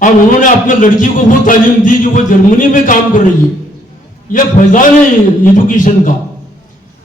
और उन्होंने अपने लड़की को वो तालीम दी कि वो जर्मनी में काम कर रही है। यह फैजान है एजुकेशन का,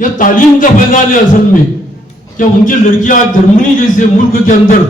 यह तालीम का फैजान है असल में। कि उनकी लड़कियां जर्मनी जैसे मुल्क के अंदर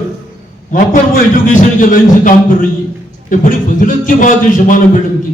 वहां पर वो एजुकेशन के लाइन से काम कर रही है। ये बड़ी फजीलत की बात है शबाना मैडम की।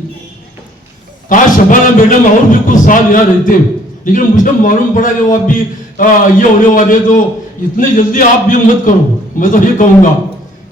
काश शबाना मैडम और भी कुछ साल यहाँ रहते, लेकिन मुझे मालूम पड़ा कि वो अभी ये होने वाले, तो इतने जल्दी आप भी मत करो। मैं तो ये कहूंगा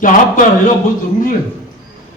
कि आपका रहना बहुत जरूरी है।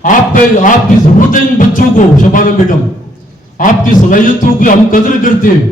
आपकी जरूरत है इन बच्चों को। शबाना मैडम, आपकी सलाहियतों की हम कदर करते हैं।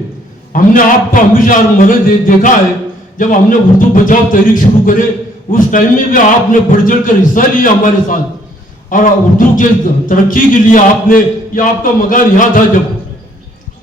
हमने आपको हमेशा देखा है, जब हमने उर्दू बचाओ तहरीक शुरू करे उस टाइम में भी आपने बढ़ चढ़ कर हिस्सा लिया हमारे साथ, और उर्दू के तरक्की के लिए आपने, ये आपका मकान यहाँ था जब,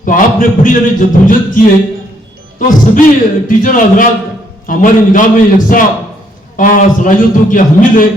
तो आपने बड़ी जद्दोजहद की है। तो सभी टीचर हजरात हमारी निगाह में यकसा सलाहियतों की हामिल है।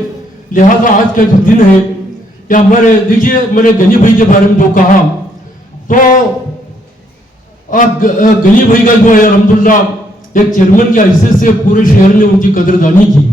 लिहाजा आज का जो दिन है, या हमारे देखिए, मैंने गनी भाई के बारे में जो कहा, तो गनी भाई का जो है अल्हम्दुलिल्लाह एक चेयरमैन की हैसियत से पूरे शहर ने उनकी कदरदानी की,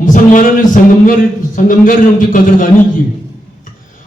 मुसलमानों ने संगमगर ने उनकी कदरदानी की।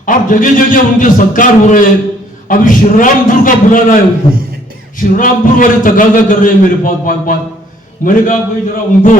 अब जगह जगह उनके सत्कार हो रहे हैं। अभी श्रीरामपुर का बुलाना है उनको, श्रीरामपुर वाले तकाजा कर रहे हैं मेरे पास बार बार। मैंने कहा भाई जरा उनको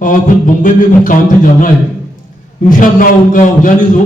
कुछ बम्बई में कुछ काम से जाना है, इंशाअल्लाह उनका हो जाने दो।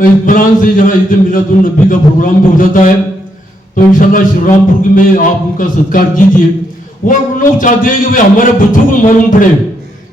इत्मीनान से जरा ईद मिलादुन नबी का प्रोग्राम भी हो जाता है, तो इंशाअल्लाह श्रीरामपुर में आप उनका सत्कार कीजिए। वो लोग चाहते हैं कि भाई हमारे बच्चों को मालूम पड़े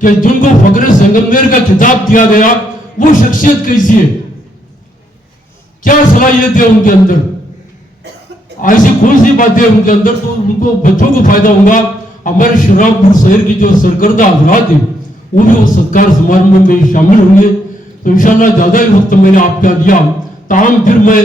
कि जिनको फखरे संगमनेर का खिताब दिया गया वो शख्सियत कैसी है, क्या सलाहियत है उनके अंदर, ऐसी कौन सी बातें उनके अंदर, तो उनको बच्चों को फायदा होगा। हमारे श्रीरामपुर शहर की जो सरकर्दा हजरात है वो भी उस सत्कार समारोह में शामिल होंगे। तो इंशाल्लाह ज्यादा ही वक्त मैंने आपका दिया, ताहम फिर मैं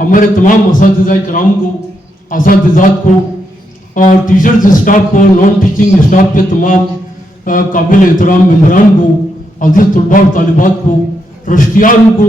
हमारे तमाम असातिज़ा किराम को, असातिज़ात को और टीचर्स स्टाफ को, नॉन टीचिंग स्टाफ के तमाम काबिल एहतराम मेम्बरान को, अजीज तलबा और तालिबात को, ट्रस्टियान को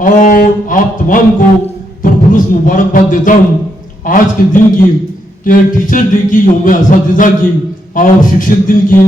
और आप तमाम को पुरखुलूस मुबारकबाद देता हूँ आज के दिन की, कि टीचर डे की, यौम असातिज़ा की और शिक्षक दिन की।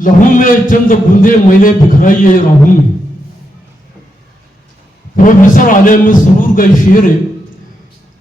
लहू में चंद बूंदे मैंने बिखराई है राहों में, प्रोफेसर आलम सुरूर का शेर है।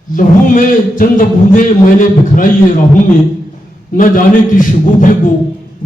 लहू में चंद बूंदे मैंने बिखराई है राहों में, न जाने की शगुफे को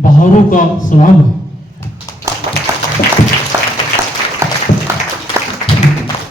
बहारों का सलाम है।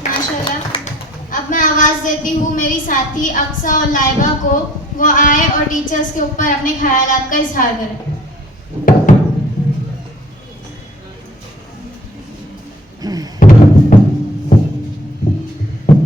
माशाल्लाह। अब मैं आवाज़ देती हूँ मेरी साथी अक्सा और लाइबा को, वो आए और टीचर्स के ऊपर अपने ख्यालात का इजहार करें।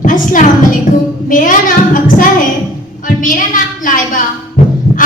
अस्सलाम वालेकुम, मेरा नाम अक्सा है और मेरा नाम लाइबा।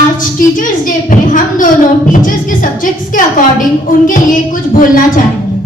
आज टीचर्स डे पे हम दोनों टीचर्स के सब्जेक्ट्स के अकॉर्डिंग उनके लिए कुछ बोलना चाहेंगे।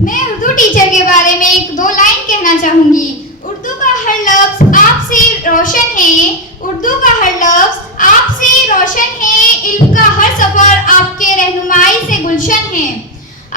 मैं उर्दू टीचर के बारे में एक दो लाइन कहना चाहूंगी। उर्दू का हर लफ्ज आपसे रोशन है, उर्दू का हर लफ्ज आपसे रोशन है, इल्म का हर सफर आपके रहनुमाई से गुलशन है।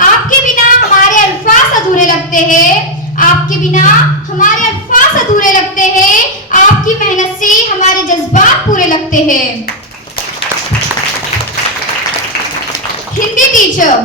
आपके बिना हमारे अल्फाज अधूरे लगते हैं, आपके बिना हमारे अल्फाज अधूरे लगते हैं, आपकी मेहनत से हमारे जज्बात पूरे लगते हैं। हिंदी टीचर,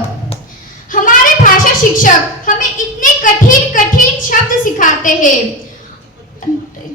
हमारे भाषा शिक्षक हमें इतने कठिन कठिन शब्द सिखाते हैं,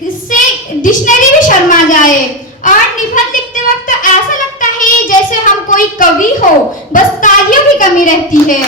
इससे डिक्शनरी भी शर्मा जाए, और निबंध लिखते वक्त ऐसा लगता है जैसे हम कोई कवि हो, बस तालियों की कमी रहती है।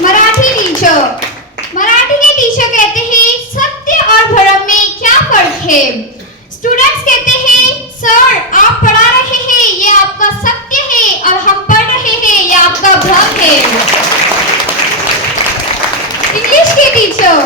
मराठी टीचर, मराठी के टीचर कहते हैं सत्य और भ्रम में क्या फर्क है। स्टूडेंट्स कहते हैं सर आप पढ़ा रहे हैं ये आपका सत्य है, और हम पढ़ रहे हैं ये आपका भ्रम है। इंग्लिश के टीचर,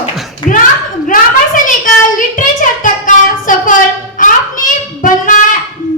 ग्रामर से लेकर लिटरेचर तक का सफर आपने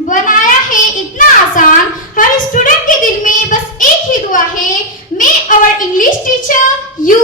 बनाया है इतना आसान, हर स्टूडेंट के दिल में बस एक ही दुआ है, may our English teacher you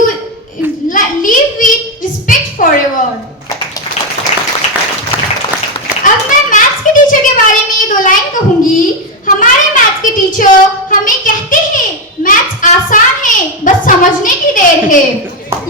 live with respect forever. अब मैं मैथ्स के टीचर के बारे में दो लाइन कहूंगी। हमारे मैथ्स के टीचर हमें कहते हैं मैथ्स आसान है, बस समझने की देर है।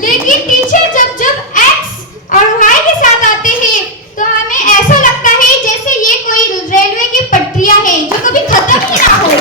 लेकिन टीचर जब एक्स और वाई के साथ आते हैं तो हमें ऐसा लगता है जैसे ये कोई रेलवे की पटरियां हैं जो कभी खत्म ही ना हो।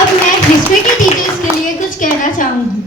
अब मैं हिस्ट्री के टीचर्स के लिए कुछ कहना चाहूँगी।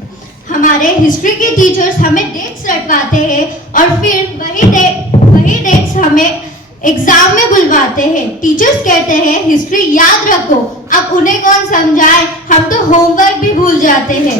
हमारे हिस्ट्री के टीचर्स हमें डेट्स रटवाते हैं और फिर वही डेट्स हमें एग्जाम में बुलवाते हैं। टीचर्स कहते हैं हिस्ट्री याद रखो। अब उन्हें कौन समझाए, हम तो होमवर्क भी भूल जाते हैं।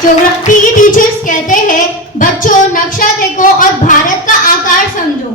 ज्योग्राफी की टीचर्स कहते हैं बच्चों नक्शा देखो और भारत का आकार समझो।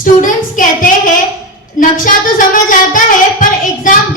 स्टूडेंट्स कहते हैं नक्शा तो समझ आता है पर एग्जाम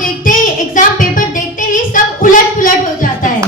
पेपर देखते ही सब उलट पुलट हो जाता है।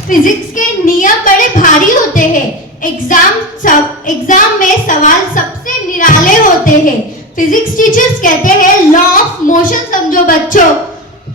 फिजिक्स के नियम बड़े भारी होते हैं। एग्जाम में सवाल सबसे निराले होते हैं। फिजिक्स टीचर्स कहते हैं लॉ ऑफ मोशन समझो बच्चों।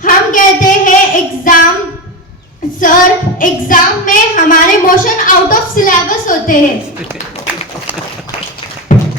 हम कहते हैं एग्जाम में हमारे मोशन आउट ऑफ सिलेबस होते हैं।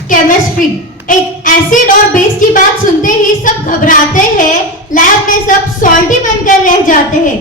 केमिस्ट्री, एक एसिड और बेस की बात सुनते ही सब घबराते हैं। लैब में सब सॉल्टी बनकर रह जाते हैं।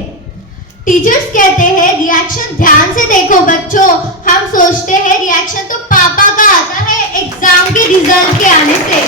टीचर्स कहते हैं रिएक्शन ध्यान से देखो बच्चों। हम सोचते हैं रिएक्शन तो पापा का आता है एग्जाम के रिजल्ट के आने से।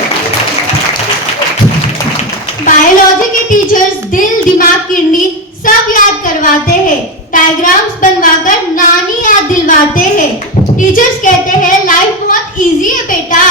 बायोलॉजी के टीचर्स दिल दिमाग किडनी सब याद करवाते हैं। डायग्राम्स बनवाकर नानी याद दिलवाते हैं। टीचर्स कहते हैं लाइफ बहुत इजी है बेटा।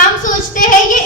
हम सोचते हैं ये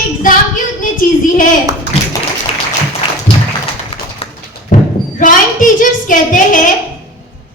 एग्जाम क्यों इतनी चीजी है। ड्राइंग टीचर्स कहते हैं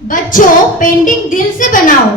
बच्चों पेंटिंग दिल से बनाओ।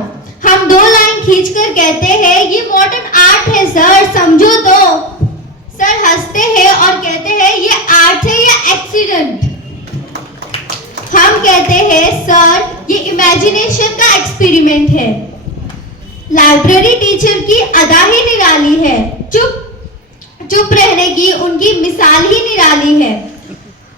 हम 2 लाइन खींचकर कहते हैं ये मॉडर्न आर्ट है सर समझो तो। सर हंसते हैं और कहते हैं ये आर्ट है या एक्सीडेंट। हम कहते हैं सर ये इमेजिनेशन का एक्सपेरिमेंट है। लाइब्रेरी टीचर की अदा ही निराली है। चुप रहने की उनकी मिसाल ही निराली है।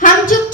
हम चुप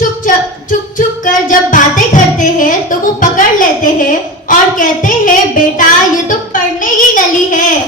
कर जब बातें करते हैं तो वो पकड़ लेते हैं और कहते हैं बेटा ये तो पढ़ने की गली है।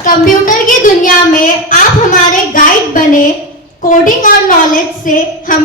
कंप्यूटर की दुनिया में आप हमारे गाइड बने। कोडिंग और नॉलेज से हम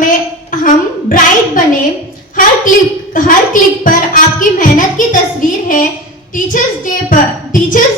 ब्राइट बने। हर क्लिक पर आपकी मेहनत की तस्वीर है। टीचर्स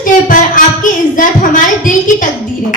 डे पर आपकी इज्जत हमारे दिल की तकदीर है।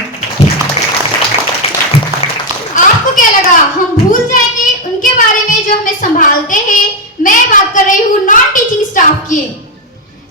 आपको क्या लगा हम भूल जाएंगे उनके बारे में जो हमें संभालते हैं? मैं बात कर रही हूँ नॉन टीचिंग स्टाफ की।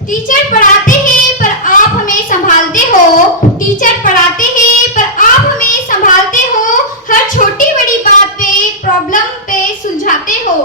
टीचर पढ़ाते हैं पर आप हमें संभालते हो। टीचर पढ़ाते हैं पर आप हमें संभालते हो। हर छोटी बड़ी बात पे प्रॉब्लम पे सुलझाते हो।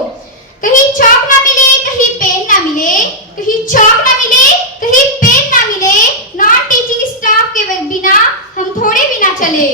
कहीं चौक ना मिले कहीं पेन ना मिले, कहीं चौक ना मिले कहीं पेन ना मिले। नॉन टीचिंग स्टाफ के बिना हम थोड़े भी ना चले।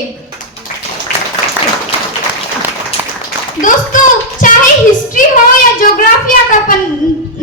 दोस्तों चाहे हिस्ट्री हो या ज्योग्राफिया का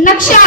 नक्शा,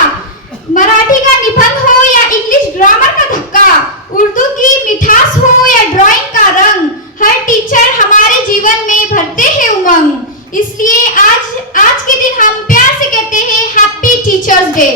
मराठी का निबंध हो या इंग्लिश ग्रामर का धक्का, उर्दू की मिठास हो या ड्राइंग का रंग, हर टीचर हमारे जीवन में भरते हैं उमंग। इसलिए आज के दिन हम प्यार से कहते हैं हैप्पी टीचर्स डे।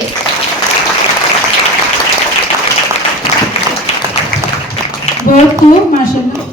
बहुत खूब माशाल्लाह।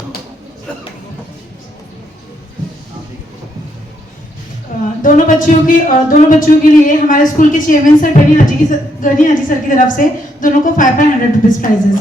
दोनों बच्चों के लिए हमारे स्कूल के chairman sir Ghani Haji sir की तरफ से दोनों को 500 रुपीज प्राइजेस है।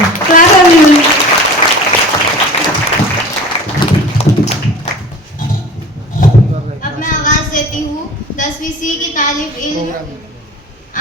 अब मैं आवाज देती हूँ 10वीं सी की तालिब इल्म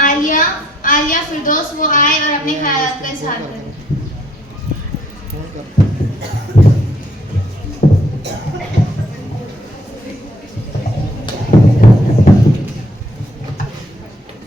आलिया फिरदौस। वो आए और अपने ख्यालात का इजहार करें।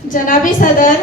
जनाबी सदर,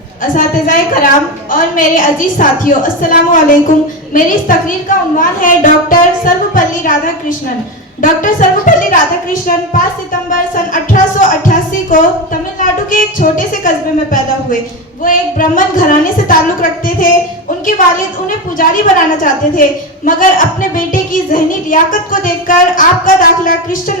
असातिज़ाए कराम और मेरे अजीज साथियों, अस्सलामु अलैकुम। मेरी इस तकरीर का उन्वान है डॉक्टर सर्वपल्ली राधाकृष्णन। डॉक्टर सर्वपल्ली राधाकृष्णन 5 सितंबर सन 1888 को तमिलनाडु के एक छोटे से कस्बे में पैदा हुए। वो एक ब्राह्मण घराने से ताल्लुक रखते थे। उनके वालिद उन्हें पुजारी बनाना चाहते थे, मगर अपने बेटे की ज़हनी लियाकत को देखकर आपका दाखिला क्रिश्चियन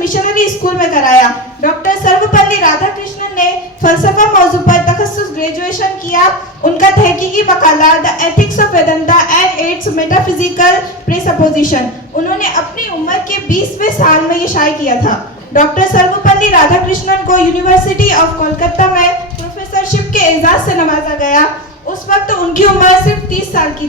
मिशनरी स्कूल में कराया। डॉक्टर सर्वपल्ली राधाकृष्णन ने फलसफा मौजू पर तखस्सुस ग्रेजुएशन किया। उनका तहकीकी मकाला the ethics of Vedanta and its metaphysical presupposition उन्होंने अपनी उम्र के 20वें साल में ये शाये किया था। डॉक्टर सर्वपल्ली राधाकृष्णन को यूनिवर्सिटी ऑफ कोलकाता में प्रोफेसरशिप के एजाज से नवाजा गया। उस वक्त उनकी उम्र सिर्फ 30 साल की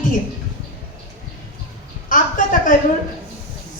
थी। आपका तकर्रुर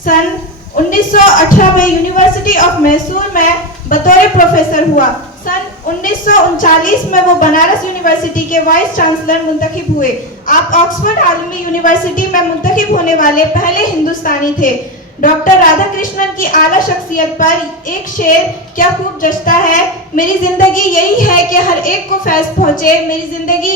सन 1918 में यूनिवर्सिटी ऑफ मैसूर में बतौर प्रोफेसर हुआ। सन 1939 में वो बनारस यूनिवर्सिटी के वाइस चांसलर मुंतखब हुए। आप ऑक्सफोर्ड आलमी यूनिवर्सिटी में मुंतखब होने वाले पहले हिंदुस्तानी थे। डॉक्टर राधाकृष्णन की आला शख्सियत पर एक शेर क्या खूब जचता है, मेरी जिंदगी यही है कि हर एक को फैज़ पहुँचे, मेरी जिंदगी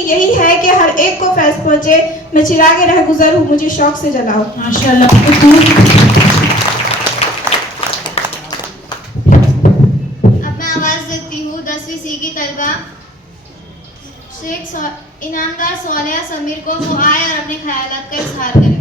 यही है कि हर एक को फैज़ पहुँचे, मैं चिरागे रह गुजर हूँ, मुझे शौक से जलाओ। माशाल्लाह। अब मैं आवाज़ देती हूँ 10वीं सी की तलबा शेख इनामदार सोलिया समीर को। वो आए और अपने ख्यालात का इजहार करें।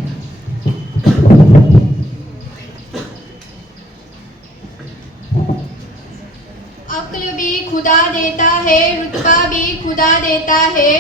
अक्ल भी खुदा देता है, रुतबा भी खुदा देता है।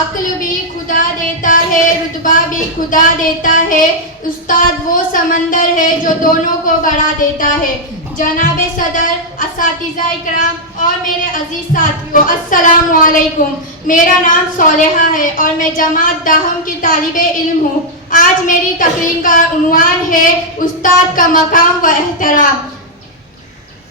अक्ल भी खुदा देता है, रुतबा भी खुदा देता है। उस्ताद वो समंदर है जो दोनों को बढ़ा देता है। जनाब सदर, असातिज़ा इकराम और मेरे अजीज साथियों, अस्सलामु अलैकुम। मेरा नाम सोलेहा है और मैं जमात दाहम की तालिबे इल्म हूँ। आज मेरी तकरीर का उन्वान है उस्ताद का मकाम व एहतराम।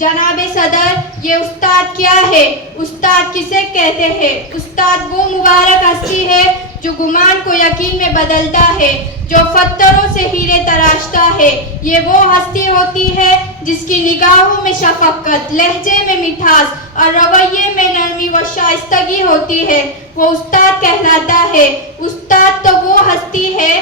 जनाब सदर, ये उस्ताद क्या है? उस्ताद किसे कहते हैं? उस्ताद वो मुबारक हस्ती है जो गुमान को यकीन में बदलता है, जो पत्थरों से हीरे तराशता है। ये वो हस्ती होती है जिसकी निगाहों में शफकत, लहजे में मिठास और रवैये में नरमी व शाइस्तगी होती है। वो उस्ताद कहलाता है। उस्ताद तो वो हस्ती है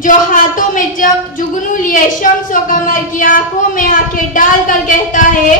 जो हाथों में जब जुगनू लिए शम्स व कमर की आंखों में आंखें डालकर कहता है,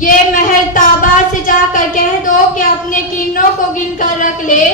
ये महल ताबा से जाकर कह दो कि अपने किरणों को गिनकर रख ले।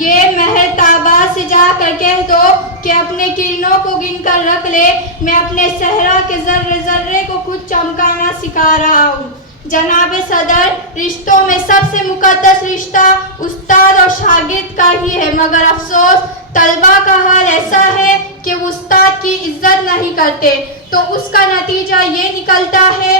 ये महल ताबा से जाकर कह दो कि अपने किरणों को गिनकर रख ले। मैं अपने सहरा के जर्रे जर्रे को खुद चमकाना सिखा रहा हूँ। जनाब सदर, रिश्तों में सबसे मुकद्दस रिश्ता उस्ताद और शागिर्द का ही है, मगर अफसोस तलबा का हाल ऐसा है कि वो उस्ताद की इज्जत नहीं करते, तो उसका नतीजा ये निकलता है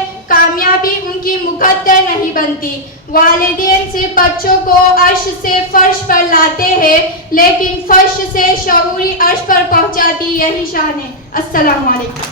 कामयाबी उनकी मुकद्दर नहीं बनती। वालिदैन सिर्फ बच्चों को अर्श से फर्श पर लाते हैं, लेकिन फर्श से शऊरी अर्श पर पहुंचाती यही शान है। अस्सलामु अलैकुम।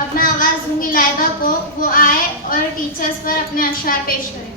अब मैं आवाज़ दूंगी लाइबा को। वो आए और टीचर्स पर अपने अशआर पेश करें।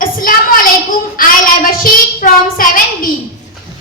अस्सलामु अलैकुम। आई लाइबा शेख फ्रॉम 7B।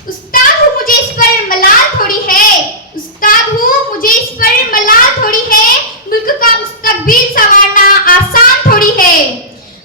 उस्ताद हूँ, मुझे इस पर मलाल थोड़ी है। उस्ताद हूँ, मुझे इस पर मलाल थोड़ी है। मुल्क का मुस्तकबिल संवारना आसान थोड़ी है।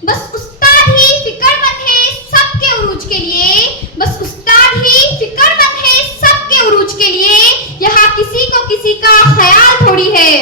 बस उस्ताद ही फिक्रमंद है सबके उरूज के लिए। बस उस्ताद ही फिक्रमंद है सबके उरूज के लिए। यहाँ किसी को किसी का ख्याल थोड़ी है।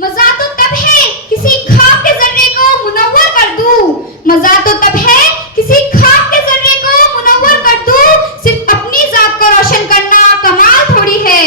मजा तो तब है किसी खाक के जर्रे को मुनव्वर कर दूं। मजा तो तब है किसी खाक के जर्रे को मुनव्वर कर दूं। सिर्फ अपनी जात को रोशन करना कमाल थोड़ी है।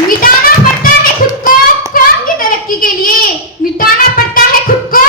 मिटाना पड़ता है खुद को कौम की तरक्की के लिए। मिटाना पड़ता है खुद को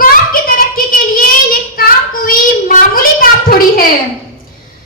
कौम की तरक्की के लिए। ये काम कोई मामूली काम थोड़ी है।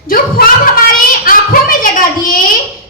जो ख्वाब हमारे आंखों में जगा दिए,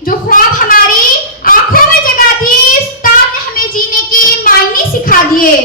जो ख्वाब हमारी आंखों में जगा दिए, उस्ताद ने हमें जीने के मायने सिखा दिए।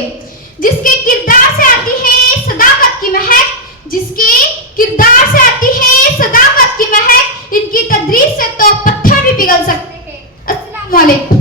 जिसके किरदार से आती है सदाकत की महक, जिसके किरदार से आती है सदाकत की महक, इनकी तदरीस से तो पत्थर भी पिघल सकते हैं। अस्सलामु अलैकुम।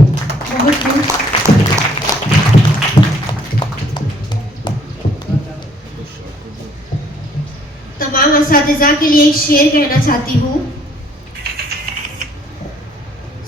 तमाम असातिज़ा के लिए एक शेर कहना चाहती हूँ।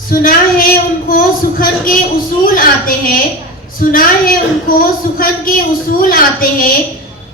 सुना है उनको सुखन के उसूल आते हैं, सुना है उनको सुखन के उसूल आते हैं,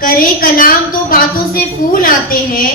करे कलाम तो बातों से फूल आते हैं।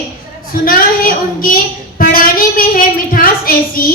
सुना है उनके पढ़ाने में है मिठास ऐसी,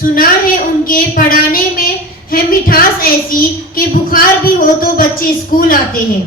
सुना है उनके पढ़ाने में है मिठास ऐसी कि बुखार भी हो तो बच्चे स्कूल आते हैं।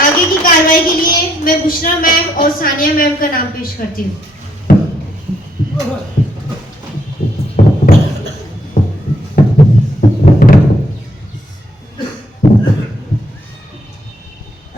आगे की कार्रवाई के लिए मैं बुशरा मैम और सानिया मैम का नाम पेश करती हूँ।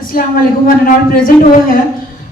Assalamu alaikum one and all present over here.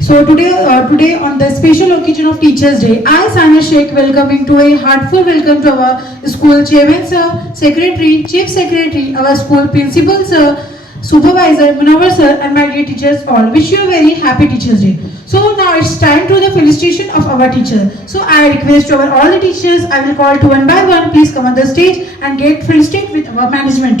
So today on the special occasion of Teachers Day, I Sania Sheikh welcoming to a heartful welcome to our school chairman sir, secretary, chief secretary, our school principal sir, supervisor, Munawar sir and my dear teachers all. Wish you a very happy Teachers Day. So now it's time to the felicitation of our teacher. So I request our all the teachers, I will call to one by one, please come on the stage and get felicitate with our management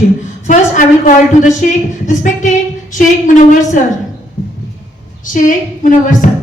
team. First I will call to the Sheikh, respected Sheikh Munawwar sir. Sheikh Munawwar sir.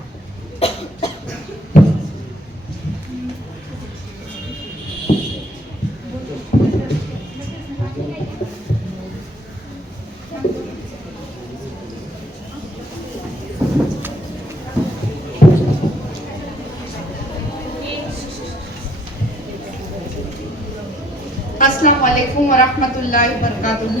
अस्सलाम वालेकुम वरहमतुल्लाहि वबरकातुहू।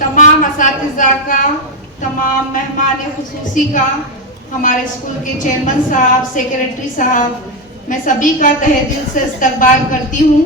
तमाम असातिज़ा का, तमाम मेहमान खुसूसी का, हमारे school के चेयरमैन साहब, सेक्रेटरी साहब, मैं सभी का तहे दिल से इस्तकबाल करती हूँ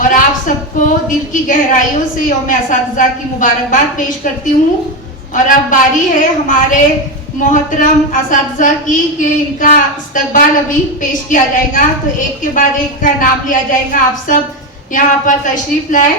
और आप सबको दिल की गहराइयों से यौम असातिज़ा की मुबारकबाद पेश करती हूँ। और अब बारी है हमारे मोहतरम असातिज़ा की कि इनका इस्तकबाल अभी पेश किया जाएगा, तो एक के बाद एक का नाम लिया जाएगा। आप सब यहाँ पर तशरीफ लाए,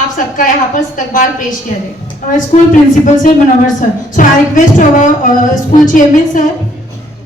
आप सबका यहाँ पर इस्तकबाल पेश किया जाए। Our school principal sir Munawwar sir. So I request our school chairman sir,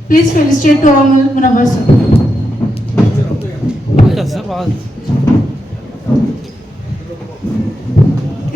please felicitate to our Munawwar sir.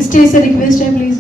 Stage से request है please.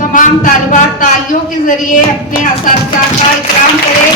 तमाम तालिबात तालियों के जरिए अपने असातिज़ा का इकराम करें,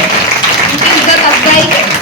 उनकी इज्जत अफजाई करें।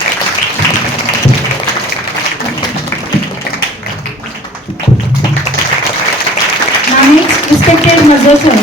Next, respected Mazhar sir.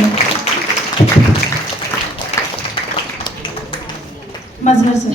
Mazhar sir.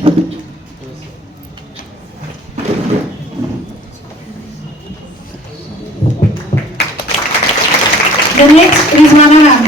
The next, Rizwana ma'am.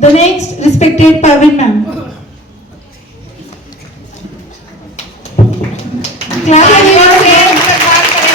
The next, respected Parveen ma'am. Clap तालियों से everyone. इस्तकबाल करें।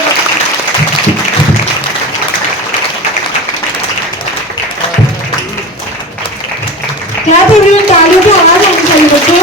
Clap everyone. तालियों की आवाज आनी चाहिए बच्चों.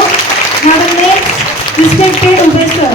Now the next, respected Ubay sir.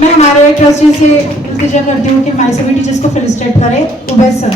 मैं हमारे ट्रस्टी से इल्तिजा करती हूँ कि हमारे सभी टीचर्स को फेलिसिटेट करें. Ubaid sir.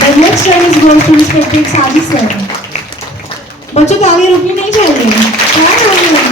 The next turn is goes to respected Sajid sir. बच्चों ताली रुकनी नहीं चाहिए. क्या करेंगे?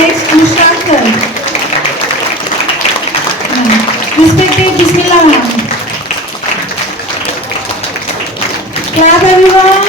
Next Mushtaq sir. Respected बिस्मिल्लाह मैम. Clap everyone.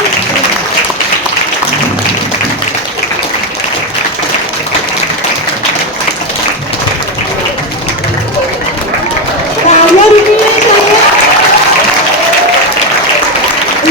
तालियां रुकनी नहीं चाहिए.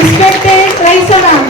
Respected Raisa ma'am.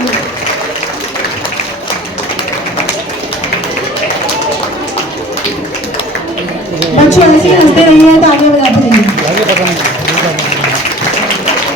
बच्चों ऐसे ही हंसते रहिए, तालियां बजाते रहिए.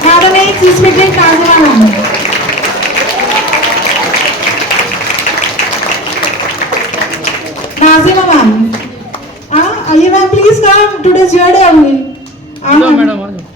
Now the next respected Kazma ma'am. Nazima ma'am. आइए ma'am please come, today's your day only. Madam आ जाओ.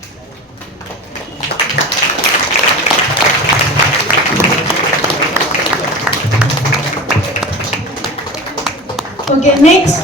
Okay, next.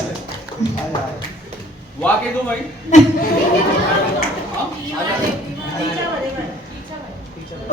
वाके दो भाई।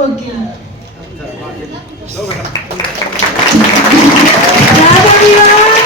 Okay. Clap everyone.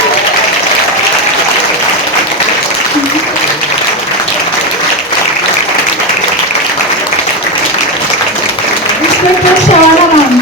Respected Shavana ma'am.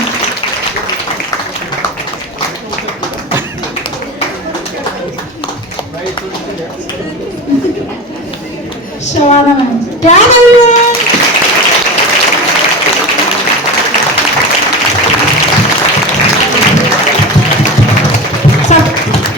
Shavana ma'am. Clap everyone.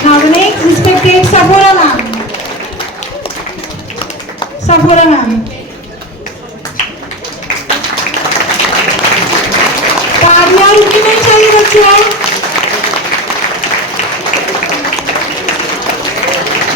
Now the next respected Safura ma'am. Safura ma'am. तालियां रुकनी नहीं चाहिए बच्चों.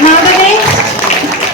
Now the next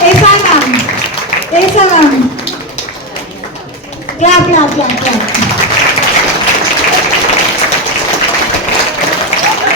ऐसा ma'am. ऐसा ma'am. Clap clap clap clap.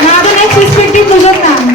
Now the next respected Nujat ma'am.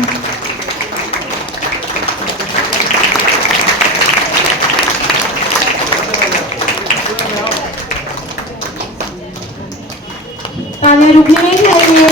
तालियां रुकनी नहीं चाहिए।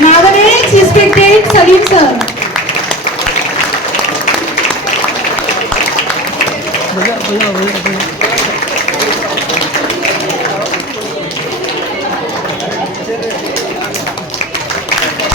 Now the next respected Salim sir.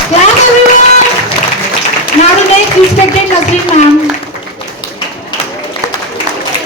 Clap everyone. Now the next respected Nasreen ma'am.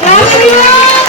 Clap everyone.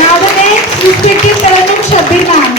Now the next respected Taranum Shabbir ma'am.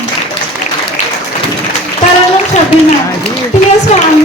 Taranum Shabbir ma'am. P.S. ma'am.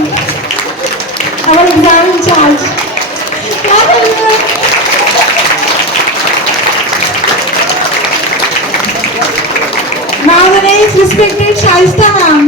Our exam in charge. Clap everyone. Now the next respected Shaista ma'am.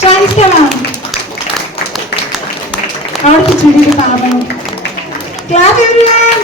Shaista ma'am. और कुछ video दिखा रहे हैं। Clap everyone.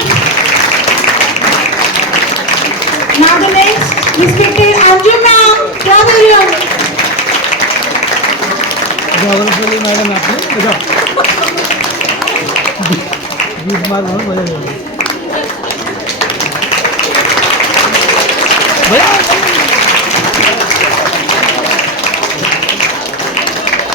Now the next respected Anju ma'am. Clap everyone. Madam आपने बजाओ गीत मार रहा हूँ बजा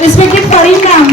Respected Farid ma'am.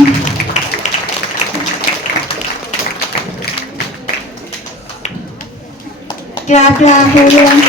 Clap everyone.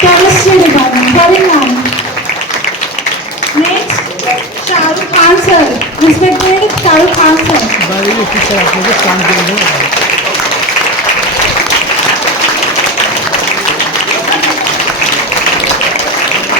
Chemistry department. Farid ma'am. Next, Shahrukh Khan sir. Respected Shahrukh Khan sir. बारी में किस तरह से काम करेंगे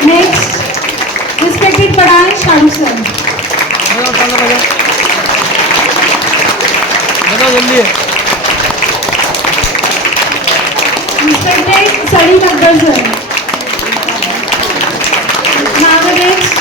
Next, respected Padhan Shahrukh sir. बजाओ ताला बजाओ बजाओ जल्दी Respected Salim Akbar sir. Now the next,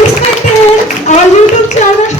respected our YouTube channel.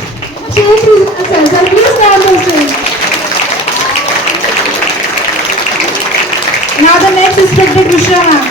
Change is sir. Please stand on stage. Now the next respected Bushra ma'am.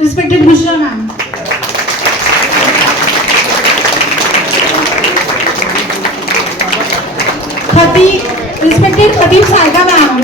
Respected Bushra ma'am. Respected Khatib Saika ma'am.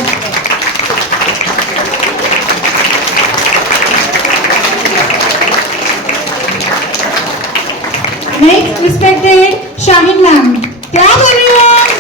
Next, respected Shahin ma'am. Clap everyone.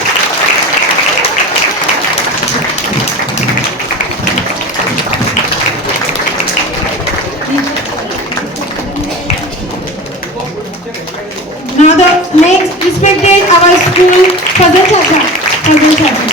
Now the next, respected our school Fazal Chacha. Fazal Chacha.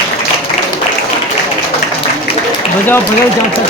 बजाओ बजाओ जाओ तक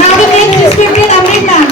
Now the next, respected Amrit ma'am.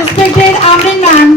Respected Amrit ma'am.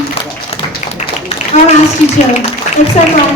Our maths teacher. Except ma'am.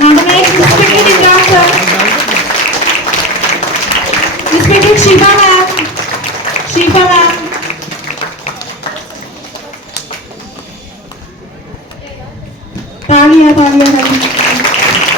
Now the next, respected Imran sir. Respected Shiva ma'am. Shiva ma'am. तालियां तालियां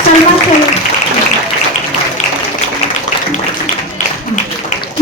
Salman sir.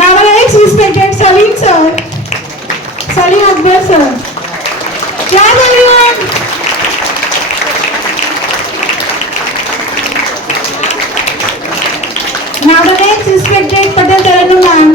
Now the next respected Salim sir. Salim Akbar sir. Clap everyone. Now the next respected Patel Taranum ma'am.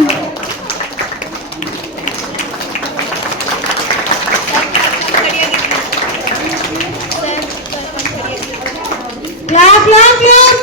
Clap, clap, clap.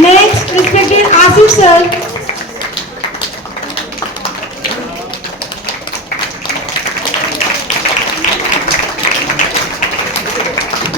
Next, respected Asif sir.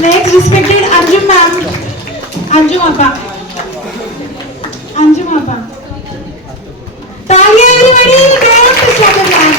Next, respected Anjum ma'am. Anjum Appa. Anjum Appa. Talia everybody, don't stop the clap.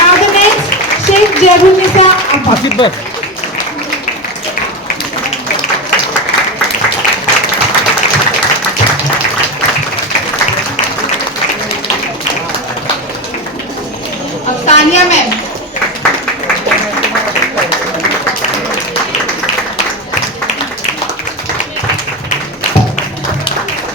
Now the next, Sheikh Jabul Nisa Appa. Asif बस अब Tania ma'am.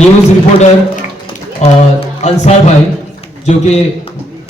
News reporter Ansar भाई जो कि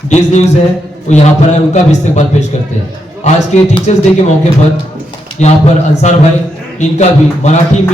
days news है वो यहाँ पर है, उनका भी इस्तेमाल पेश करते हैं। आज के टीचर्स डे के मौके पर यहाँ पर अंसार भाई, इनका भी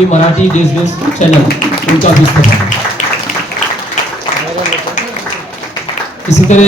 मराठी डेज न्यूज़ चैनल, उनका भी इस्तेमाल। इसी तरह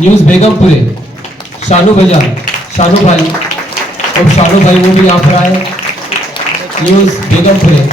न्यूज़ बेगमपुरे शानू भाई वो भी यहाँ पर आए। न्यूज़ बेगमपुरे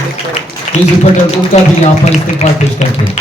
न्यूज़ रिपोर्टर, उनका भी यहाँ पर इस्तेमाल पेश करते हैं।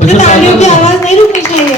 तालियों की आवाज नहीं रुकनी चाहिए।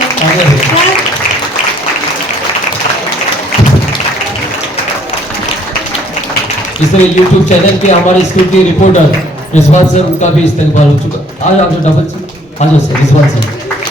इस तरह यूट्यूब चैनल के हमारे स्कूल के रिपोर्टर रिजवान सर, उनका भी इस्तेमाल हो चुका। आज आप डबल से आ जाओ सर, रिजवान सर,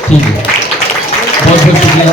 ठीक है, बहुत बहुत शुक्रिया।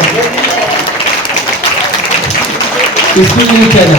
School news channel,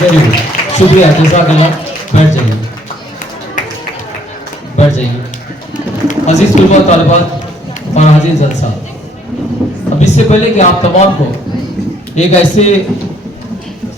very good, शुक्रिया, जज़ाकल्लाह। बैठ जाइए। अजीज तलबा तालिबात और हाज़िर जलसा, अब इससे पहले कि आप तमाम को एक ऐसे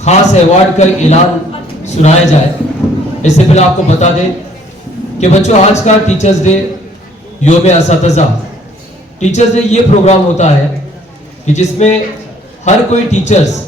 खास अवार्ड का ऐलान सुनाया जाए, इससे पहले आपको बता दें कि बच्चों, आज का टीचर्स डे, योम असातिज़ा टीचर्स डे, ये प्रोग्राम होता है कि जिसमें हर कोई टीचर्स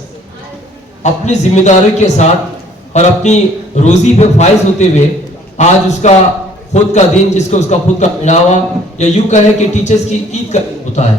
अपनी जिम्मेदारी के साथ और अपनी रोजी पे फाइज होते हुए आज उसका खुद का दिन, जिसको उसका खुद का मिलावा या यूं कहे कि टीचर्स की ईद का होता है।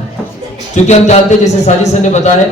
क्योंकि हम जानते हैं, जैसे साजिद सर ने बताया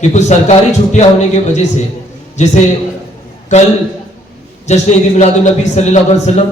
कि कुछ सरकारी छुट्टियां होने की वजह से, जैसे कल जश्न ईद मिलादुन नबी सल्लल्लाहु अलैहि वसल्लम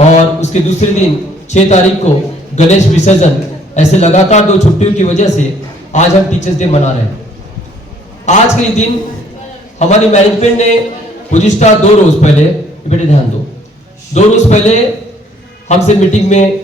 और उसके दूसरे दिन 6 तारीख को गणेश विसर्जन, ऐसे लगातार 2 छुट्टियों की वजह से आज हम टीचर्स डे मना रहे हैं। आज के दिन हमारी मैनेजमेंट ने गुज़िश्ता 2 रोज पहले, बेटे ध्यान दो, 2 रोज पहले हमसे मीटिंग में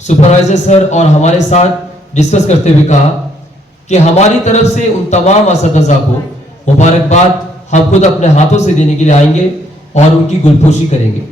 सुपरवाइजर सर और हमारे साथ डिस्कस करते हुए कहा कि हमारी तरफ से उन तमाम असातिज़ा को मुबारकबाद हम खुद अपने हाथों से देने के लिए आएंगे और उनकी गुलपोशी करेंगे।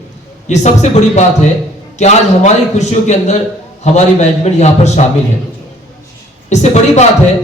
ये सबसे बड़ी बात है कि आज हमारी खुशियों के अंदर हमारी मैनेजमेंट यहाँ पर शामिल है। इससे बड़ी बात है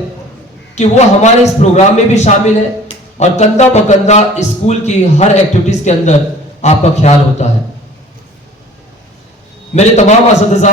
कि वो हमारे इस प्रोग्राम में भी शामिल है और कंधा बकंधा स्कूल की हर एक्टिविटीज के अंदर आपका ख्याल होता है। मेरे तमाम असातिज़ा,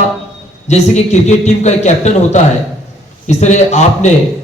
जैसे कि क्रिकेट टीम का एक कैप्टन होता है, इस तरह आपने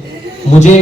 मुझे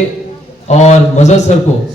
और मजहर सर को,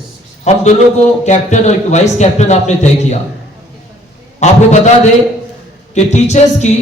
हम दोनों को कैप्टन और वाइस कैप्टन आपने तय किया। आपको बता दें कि टीचर्स की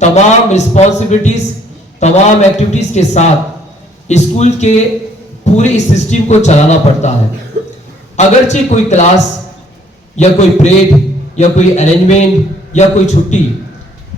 तमाम रिस्पॉन्सिबिलिटीज, तमाम एक्टिविटीज के साथ स्कूल के पूरे इस सिस्टम को चलाना पड़ता है। अगरचे कोई क्लास या कोई परेड या कोई अरेंजमेंट या कोई छुट्टी,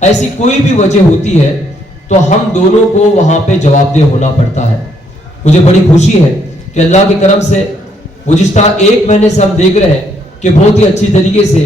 ऐसी कोई भी वजह होती है तो हम दोनों को वहां पे जवाबदेह होना पड़ता है। मुझे बड़ी खुशी है कि अल्लाह के करम से गुज़िश्ता 1 महीने से हम देख रहे हैं कि बहुत ही अच्छी तरीके से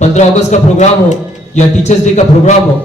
15 अगस्त का प्रोग्राम हो या टीचर्स डे का प्रोग्राम हो,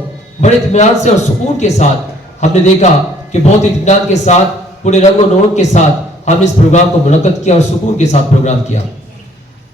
बड़े इत्मीनान से और सुकून के साथ हमने देखा कि बहुत इत्मीनान के साथ, पूरे रंगो नोट के साथ हमने इस प्रोग्राम को मुनक्कद किया और सुकून के साथ प्रोग्राम किया।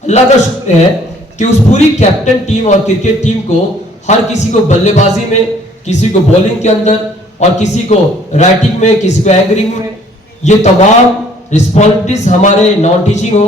अल्लाह का शुक्र है कि उस पूरी कैप्टन टीम और क्रिकेट टीम को, हर किसी को बल्लेबाजी में, किसी को बॉलिंग के अंदर और किसी को राइटिंग में, किसी को एंकरिंग में, ये तमाम रिस्पॉन्सिबिलिटीज हमारे नॉन टीचिंग हो,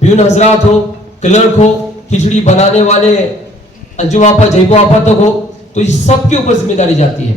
प्यून हजरात हो, क्लर्क हो, खिचड़ी बनाने वाले अंजुम आपा, जैबो आपा तक हो, तो इस सब के ऊपर जिम्मेदारी जाती है।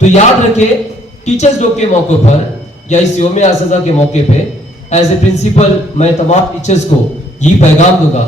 तो याद रखिए, टीचर्स डे के मौके पर या इस योम असातिज़ा के मौके पे एज ए प्रिंसिपल मैं तमाम टीचर्स को ये पैगाम दूंगा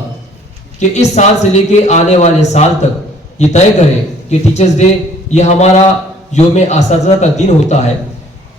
कि इस साल से लेके आने वाले साल तक ये तय करें कि टीचर्स डे ये हमारा योम असातिज़ा का दिन होता है।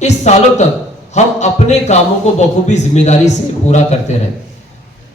इस सालों तक हम अपने कामों को बखूबी जिम्मेदारी से पूरा करते रहें।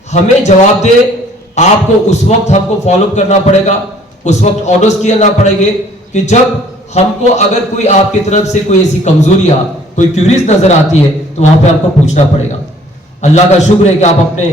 हमें जवाब दे, आपको उस वक्त हमको फॉलो करना पड़ेगा, उस वक्त ऑर्डर्स करना पड़ेंगे कि जब हमको अगर कोई आपकी तरफ से कोई ऐसी कमजोरियां, कोई क्यूरीज नजर आती है तो वहां पे आपको पूछना पड़ेगा। अल्लाह का शुक्र है कि आप अपने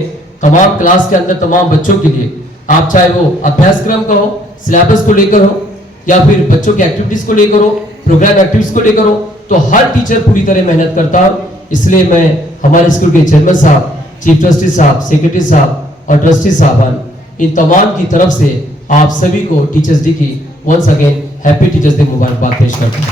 तमाम क्लास के अंदर तमाम बच्चों के लिए, आप चाहे वो अभ्यासक्रम का हो, सिलेबस को लेकर हो या फिर बच्चों की एक्टिविटीज को लेकर हो, प्रोग्राम एक्टिविटीज को लेकर हो, तो हर टीचर पूरी तरह मेहनत करता है। इसलिए मैं हमारे स्कूल के चेयरमैन साहब, चीफ ट्रस्टी साहब, सेक्रेटरी साहब और ट्रस्टी साहबान, इन तमाम की तरफ से आप सभी को टीचर्स डे की once again happy teachers day मुबारकबाद पेश करता हूँ।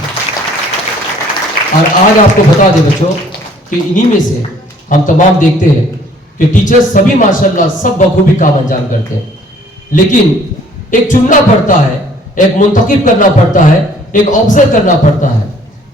और आज आपको बता दें बच्चों कि इन्हीं में से हम तमाम देखते हैं कि टीचर्स सभी माशाल्लाह सब बखूबी काम अंजाम करते हैं, लेकिन एक चुनना पड़ता है, एक मुंतखब करना पड़ता है, एक ऑब्जर्व करना पड़ता है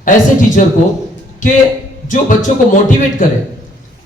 ऐसे टीचर को कि जो बच्चों को मोटिवेट करे।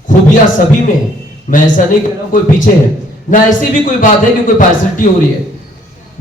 खूबियां सभी में है, मैं ऐसा नहीं कह रहा हूं कोई पीछे है, ना ऐसी भी कोई बात है कि कोई पार्शलिटी हो रही है।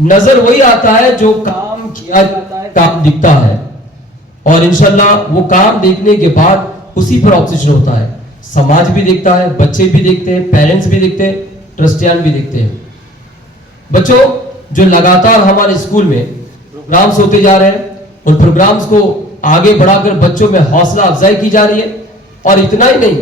नजर वही आता है जो काम किया जाता है, काम दिखता है, और इंशाल्लाह वो काम देखने के बाद उसी पर ऑब्सेशन होता है। समाज भी देखता है, बच्चे भी देखते हैं, पेरेंट्स भी देखते हैं, ट्रस्टियान भी देखते हैं। बच्चों, जो लगातार हमारे स्कूल में प्रोग्राम्स होते जा रहे हैं, उन प्रोग्राम्स को आगे बढ़ाकर बच्चों में हौसला अफजाई की जा रही है। और इतना ही नहीं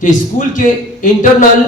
कि स्कूल के इंटरनल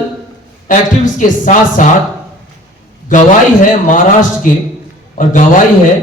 एक्टिविटीज के साथ साथ गवाही है महाराष्ट्र के और गवाही है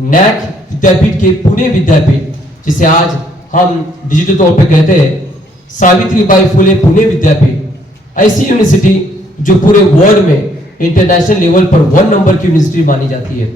नैक विद्यापीठ के, पुणे विद्यापीठ, जिसे आज हम डिजिटल तौर पे कहते हैं सावित्रीबाई फुले पुणे विद्यापीठ। ऐसी यूनिवर्सिटी जो पूरे वर्ल्ड में इंटरनेशनल लेवल पर 1 नंबर की यूनिवर्सिटी मानी जाती है,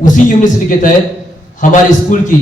उसी यूनिवर्सिटी के तहत हमारे स्कूल की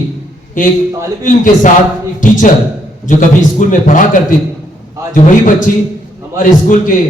एक तालिब इल्म के साथ एक टीचर जो कभी स्कूल में पढ़ा करती थी, आज वही बच्ची हमारे स्कूल के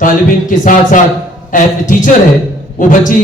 तालिब इल्म के साथ साथ एज टीचर है। वो बच्ची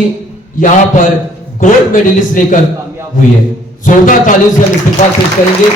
यहाँ पर गोल्ड मेडलिस्ट लेकर कामयाब हुई है। जोरदार तालियों से हम इस्तेमाल पेश करेंगे।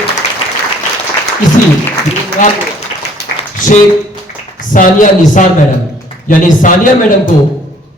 इसी शेख सानिया निसार मैडम, यानी सानिया मैडम को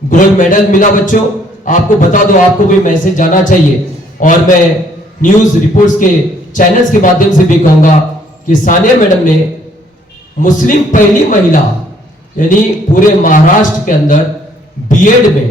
गोल्ड मेडल मिला। बच्चों, आपको बता दो, आपको भी मैसेज जाना चाहिए, और मैं न्यूज रिपोर्ट्स के चैनल्स के माध्यम से भी कहूंगा कि सानिया मैडम ने मुस्लिम पहली महिला, यानी पूरे महाराष्ट्र के अंदर बीएड में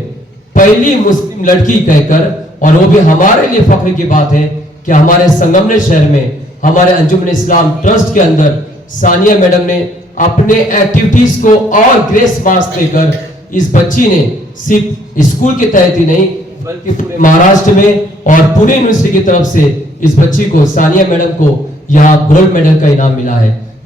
पहली मुस्लिम लड़की कहकर, और वो भी हमारे लिए फख्र की बात है कि हमारे संगमनेर शहर में हमारे अंजुमन इस्लाम ट्रस्ट के अंदर सानिया मैडम ने अपने एक्टिविटीज को और ग्रेस मार्क्स देकर इस बच्ची ने सिर्फ स्कूल के तहत ही नहीं बल्कि पूरे महाराष्ट्र में और पुणे यूनिवर्सिटी की तरफ से इस बच्ची को, सानिया मैडम को, यहाँ गोल्ड मेडल का इनाम मिला है।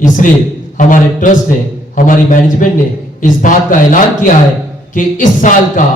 इसलिए हमारे ट्रस्ट ने, हमारी मैनेजमेंट ने इस बात का ऐलान किया है कि इस साल का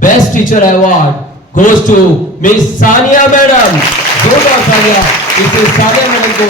best teacher award goes to miss Sania madam. जोरदार तालियां इसलिए सानिया मैडम को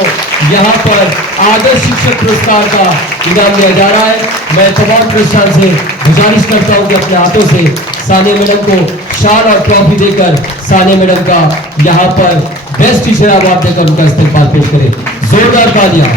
यहाँ पर आदर्श शिक्षक पुरस्कार का इनाम दिया जा रहा है। मैं तमाम ट्रस्टियों से गुजारिश करता हूँ कि अपने हाथों से सानिया मैडम को शाल और ट्रॉफी देकर सानिया मैडम का यहाँ पर बेस्ट टीचर अवार्ड देकर उनका इस्तेमाल पेश करें। जोरदार तालियां।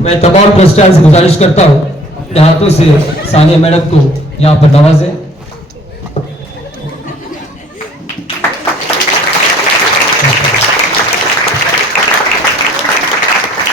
मैं तमाम ट्रस्टियों से गुजारिश करता हूं अपने हाथों से सानिया मैडम को यहाँ पर नवाजें।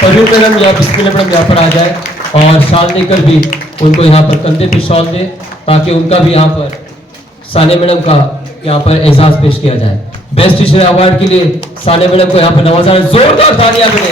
परवीन मैडम या बिस्मिल्लाह मैडम यहाँ पर आ जाए और शाल देकर भी उनको यहाँ पर कंधे पे शॉल दे, ताकि उनका भी यहाँ पर सानिया मैडम का यहाँ पर एजाज पेश किया जाए। बेस्ट टीचर अवार्ड के लिए सानिया मैडम को यहाँ पर नवाजा है। जोरदार तालियां बने।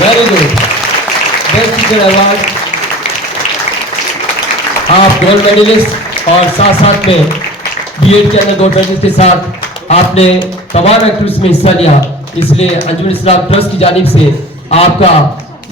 Very good. Best teacher award आप गोल्ड मेडलिस्ट और साथ साथ में बीएड के अंदर गोल्ड मेडलिस्ट के साथ आपने तमाम एक्टिविटीज में हिस्सा लिया, इसलिए अंजुमन इस्लाम ट्रस्ट की जानिब से आपका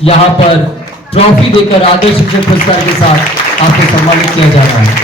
यहाँ पर ट्रॉफी देकर आदर्श शिक्षक पुरस्कार के साथ आपको सम्मानित किया जा रहा है।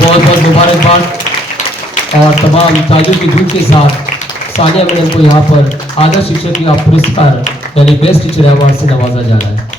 बहुत बहुत मुबारकबाद और तमाम तालियों की धूम के साथ सानिया मैडम को यहाँ पर आदर्श शिक्षक का पुरस्कार यानी बेस्ट टीचर अवार्ड से नवाजा जा रहा है।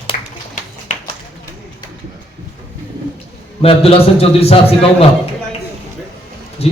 मैं अब्दुल हसन चौधरी साहब से कहूंगा जी।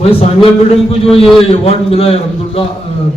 वही सानिया मैडम को जो ये अवार्ड मिला है अल्हम्दुलिल्लाह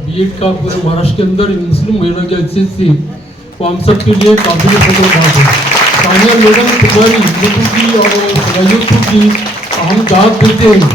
बीएड का पूरे महाराष्ट्र के अंदर मुस्लिम महिला की हैसियत से, वो हम सब के लिए काबिल फख्र बात है। सानिया मैडम तुम्हारी हिम्मतों की और सलाहियतों की हम दाद देते हैं।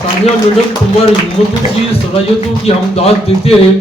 सानिया मैडम तुम्हारी हिम्मतों की सलाहियतों की हम दाद देते हैं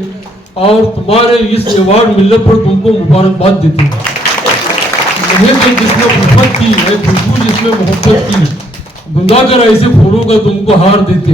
और तुम्हारे इस अवार्ड मिलने पर तुमको मुबारकबाद देते हैं। महक जिसमें मोहब्बत की है, खुशबू जिसमें मोहब्बत की, गुंदागर ऐसे फूलों का तुमको हार देते।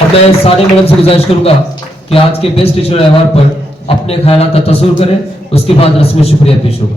अब मैं सानिया मैडम से गुजारिश करूंगा कि आज के बेस्ट टीचर अवार्ड पर अपने ख्यालात का तसव्वुर करें, उसके बाद रस्म शुक्रिया पेश होगा।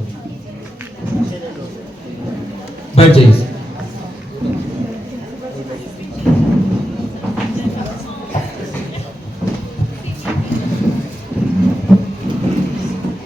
बैठ जाइए।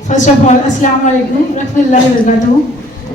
फर्स्ट ऑफ ऑल अस्सलाम वालेकुम रहमतुल्लाहि व बरकातहू।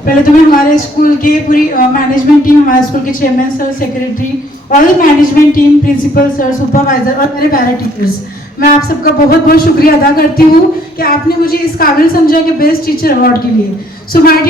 पहले तो मैं हमारे स्कूल के पूरी मैनेजमेंट टीम, हमारे स्कूल के chairman sir, secretary, all the management team, principal sir, supervisor और मेरे पैरा टीचर्स, मैं आप सबका बहुत बहुत शुक्रिया अदा करती हूँ कि आपने मुझे इस काबिल समझा कि बेस्ट टीचर अवार्ड के लिए। सो माय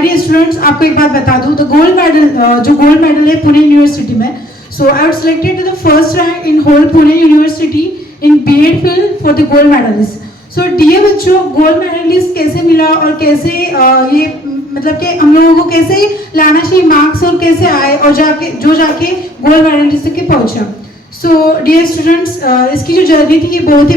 डियर स्टूडेंट्स, आपको एक बात बता दूँ, तो गोल्ड मेडल है पुणे यूनिवर्सिटी में। So I was selected to the first rank in whole Pune university in BEd field for the gold medalist. So dear बच्चों, गोल्ड मेडलिस्ट कैसे मिला और कैसे ये मतलब कि हम लोगों को कैसे लाना चाहिए मार्क्स और कैसे आए और जाके गोल्ड मेडलिस्ट तक पहुंचा। सो डियर स्टूडेंट्स, इसकी जो जर्नी थी ये बहुत ही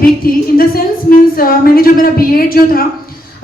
बिग थी इन द सेंस मीन्स मैंने जो मेरा बीएड जो था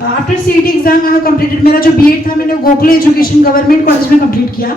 after CET exam I have completed, मेरा जो बीएड था मैंने गोखले एजुकेशन गवर्नमेंट कॉलेज में कंप्लीट किया।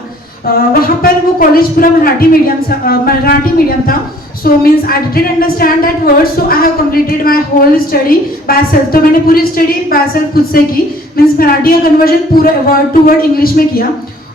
वहाँ पर वो कॉलेज पूरा मराठी मीडियम था। So means I didn't understand that word, so I have completed my whole study by self। तो मैंने पूरी स्टडी by self खुद से की, मीन्स मराठी का कन्वर्जन पूरा वर्ड टू वर्ड इंग्लिश में किया।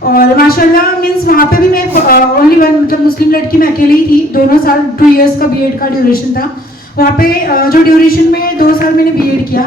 और माशाल्लाह मीन्स वहाँ पे भी मैं ओनली वन मतलब मुस्लिम लड़की मैं अकेली ही थी। 2 साल 2 इयर्स का बीएड का ड्यूरेशन था वहाँ पे। जो ड्यूरेशन में 2 साल मैंने बीएड किया।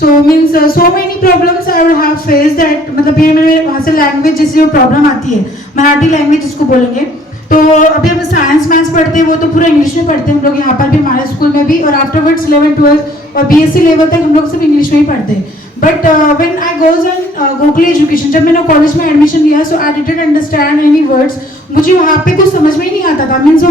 So means so many problems I would have face that, मतलब ये मेरे वहाँ से लैंग्वेज जैसी जो प्रॉब्लम आती है, मराठी लैंग्वेज जिसको बोलेंगे, तो अभी हम साइंस मैथ्स पढ़ते हैं वो तो पूरा इंग्लिश में पढ़ते हैं हम लोग यहाँ पर भी, हमारे स्कूल में भी, और आफ्टरवर्ड्स 11th 12th और बीएससी लेवल तक हम लोग सब इंग्लिश में ही पढ़ते हैं। But when I goes on Gokhale education, जब मैंने कॉलेज में एडमिशन लिया, so I didn't understand any words, मुझे वहाँ पे कुछ समझ में ही नहीं आता था। मीन्स वो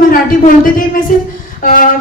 मराठी बोलते थे, मैं सिर्फ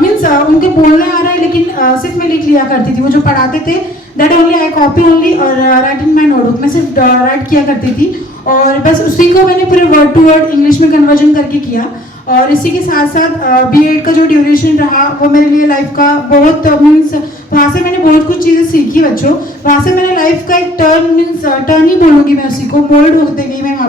मीन्स उनके बोलना आ रहा है लेकिन सिर्फ मैं लिख लिया करती थी। वो जो पढ़ाते थे that only I copy only और राइट इन माई नोटबुक, मैं सिर्फ राइट किया करती थी और बस उसी को मैंने पूरे वर्ड टू वर्ड इंग्लिश में कन्वर्जन करके किया। और इसी के साथ साथ बीएड का जो ड्यूरेशन रहा वो मेरे लिए लाइफ का बहुत मीन्स वहाँ से मैंने बहुत कुछ चीज़ें सीखी बच्चों। वहाँ से मैंने लाइफ का एक टर्न ही बोलूँगी मैं उसी को, मोल्ड होते गई मैं वहाँ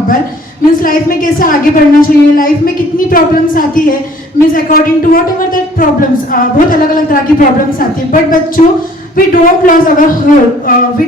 पर। मीन्स लाइफ में कैसे आगे बढ़ना चाहिए, लाइफ में कितनी प्रॉब्लम्स आती है, means according to whatever that problems, बहुत अलग अलग तरह की प्रॉब्लम्स आती है। बट बच्चों we don't lose our hope, we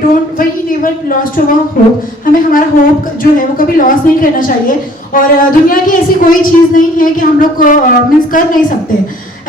never lost our hope। हमें हमारा होप जो है वो कभी लॉस नहीं करना चाहिए। और दुनिया की ऐसी कोई चीज़ नहीं है कि हम लोग मीन्स कर नहीं सकते,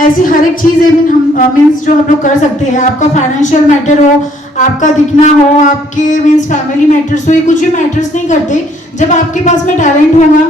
ऐसी हर एक चीज़ है मीन्स जो हम लोग कर सकते हैं। आपका फाइनेंशियल मैटर हो, आपका दिखना हो, आपके मीन्स फैमिली मैटर्स हो, ये कुछ भी मैटर्स नहीं करते। जब आपके पास में टैलेंट होगा,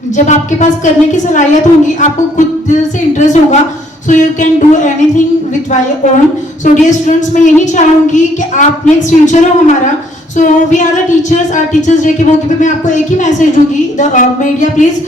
जब आपके पास करने की सलाहियत होगी, आपको खुद दिल से इंटरेस्ट होगा, so you can do anything with your own। so dear students, मैं यही चाहूँगी कि आप नेक्स्ट फ्यूचर हो हमारा। so we are the teachers, our teachers day के मौके पे मैं आपको एक ही मैसेज दूंगी, द मीडिया प्लीज,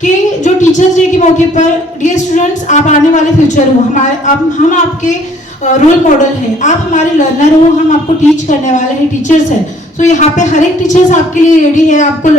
कि जो टीचर्स डे के मौके पर डियर स्टूडेंट्स आप आने वाले फ्यूचर हो, हम आपके रोल मॉडल हैं, आप हमारे लर्नर हो, हम आपको टीच करने वाले हैं, टीचर्स हैं। तो यहाँ पे हर एक टीचर्स आपके लिए रेडी है आपको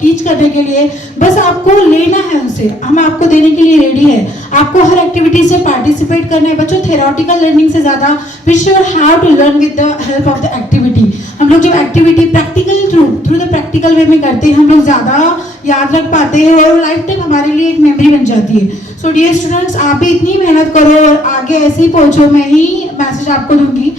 टीच करने के लिए, बस आपको लेना है उनसे, हम आपको देने के लिए रेडी है। आपको हर एक्टिविटी से पार्टिसिपेट करना है बच्चों। थेरोटिकल लर्निंग से ज़्यादा we should have to learn with the help of the activity. हम लोग जब activity practical through the practical way में करते हैं, हम लोग ज़्यादा याद रख पाते हैं और लाइफ टाइम हमारे लिए एक मेमोरी बन जाती है। सो डियर स्टूडेंट्स, आप भी इतनी मेहनत करो और आगे ऐसे ही पहुँचो। मैं ही मैसेज आपको दूंगी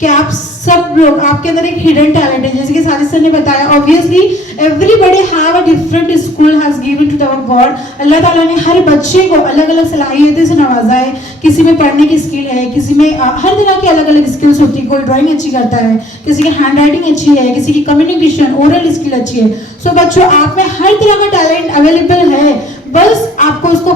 कि आप सब लोग, आपके अंदर एक हिडन टैलेंट है, जैसे कि साजिद सर ने बताया। Obviously everybody have a different school has given to the God. Allah ताला ने हर बच्चे को अलग अलग सलाहियतें से नवाजा है। किसी में पढ़ने की स्किल है, किसी में हर तरह की अलग अलग स्किल्स होती है। कोई ड्राइंग अच्छी करता है, किसी की हैंड राइटिंग अच्छी है, किसी की कम्युनिकेशन ओरल स्किल अच्छी है। सो बच्चों, आप में हर तरह का टैलेंट अवेलेबल है, बस आपको उसको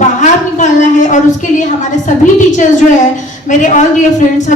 बाहर निकालना है। और उसके लिए हमारे सभी टीचर्स जो है, मेरे ऑल डियर फ्रेंड्स,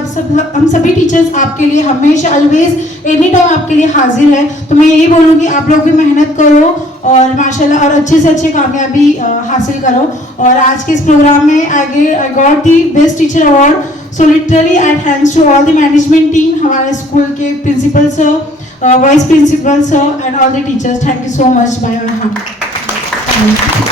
हम सभी टीचर्स आपके लिए हमेशा ऑलवेज एनी टाइम आपके लिए हाजिर है। तो मैं यही बोलूँगी, आप लोग भी मेहनत करो और माशाल्लाह और अच्छे से अच्छे कामयाबी हासिल करो। और आज के इस प्रोग्राम में I got the best teacher award. So literally I thanks to all the management team, हमारे स्कूल के principal sir, vice principal sir and all the teachers. Thank you so much by your heart.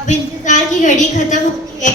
अब इंतजार की घड़ी खत्म होती है।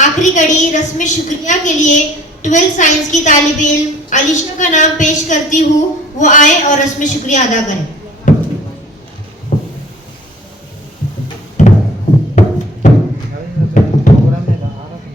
आखिरी घड़ी रस्म शुक्रिया के लिए 12th साइंस की तालिब इल्म अलीशा का नाम पेश करती हूँ, वो आए और रस्म शुक्रिया अदा करें।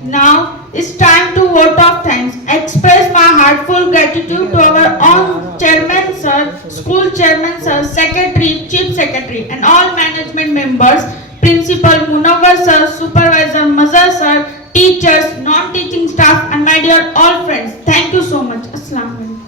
Now it's time to vote of thanks. Express my heartfelt gratitude to our own chairman sir, school chairman sir, secretary, chief secretary and all management members, principal Munawar sir, supervisor Mazhar sir, teachers, non-teaching staff and my dear all friends. Thank you so much. Assalamu alaikum.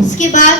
इसके बाद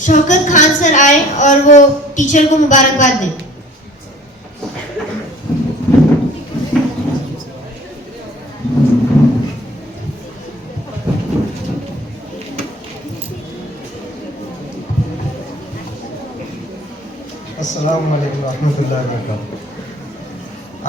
Shaukat Khan sir आए और वो teacher को मुबारकबाद दें। अस्सलाम वालेकुम रहमतुल्लाहि व बरकातहू।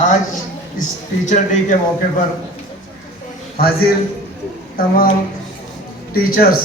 आज इस टीचर डे के मौके पर हाजिर तमाम टीचर्स,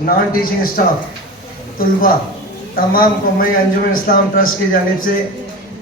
नॉन टीचिंग स्टाफ, तुलबा तमाम को मैं अंजुमन इस्लाम ट्रस्ट की जानिब से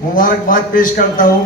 मुबारकबाद पेश करता हूँ।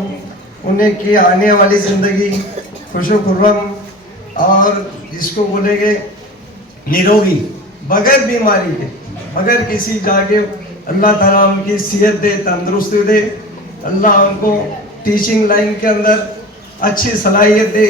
उन्हें की आने वाली ज़िंदगी खुशो-खुर्रम और जिसको बोलेंगे निरोगी, बगैर बीमारी के, बगैर किसी जाके अल्लाह ताला उनकी सेहत दे, तंदुरुस्ती दे। अल्लाह उनको टीचिंग लाइन के अंदर अच्छी सलाहियत दे,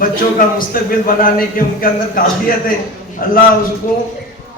बच्चों का मुस्तकबिल बनाने की उनके अंदर काबिलियत है। अल्लाह उसको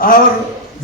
और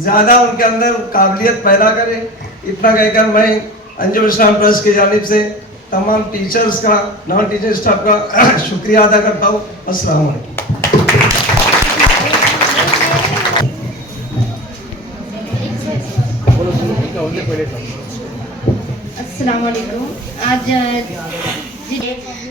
ज़्यादा उनके अंदर काबिलियत पैदा करे। इतना कहकर मैं अंजुमन इस्लाम ट्रस्ट की जानिब से तमाम टीचर्स का, नॉन टीचर स्टाफ का शुक्रिया अदा करता हूँ। अस्सलाम वालेकुम। अस्सलाम वालेकुम। आज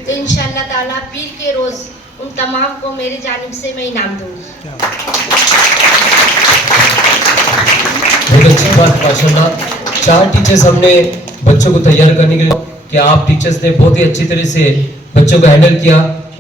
तो इंशाअल्लाह ताला पीर के रोज़ उन तमाम को मेरी जानिब से मैं इनाम दूंगी। बहुत अच्छी बात, माशाल्लाह। 4 टीचर्स हमने बच्चों को तैयार करने के लिए कि आप टीचर्स ने बहुत ही अच्छी तरह से बच्चों को हैंडल किया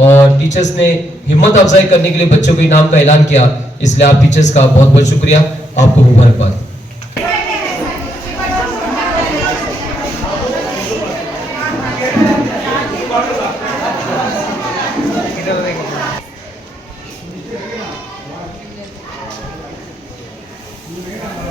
और टीचर्स ने हिम्मत अफजाई करने के लिए बच्चों को इनाम का ऐलान किया। इसलिए आप टीचर्स का बहुत बहुत शुक्रिया, आपको मुबारकबाद। Gracias.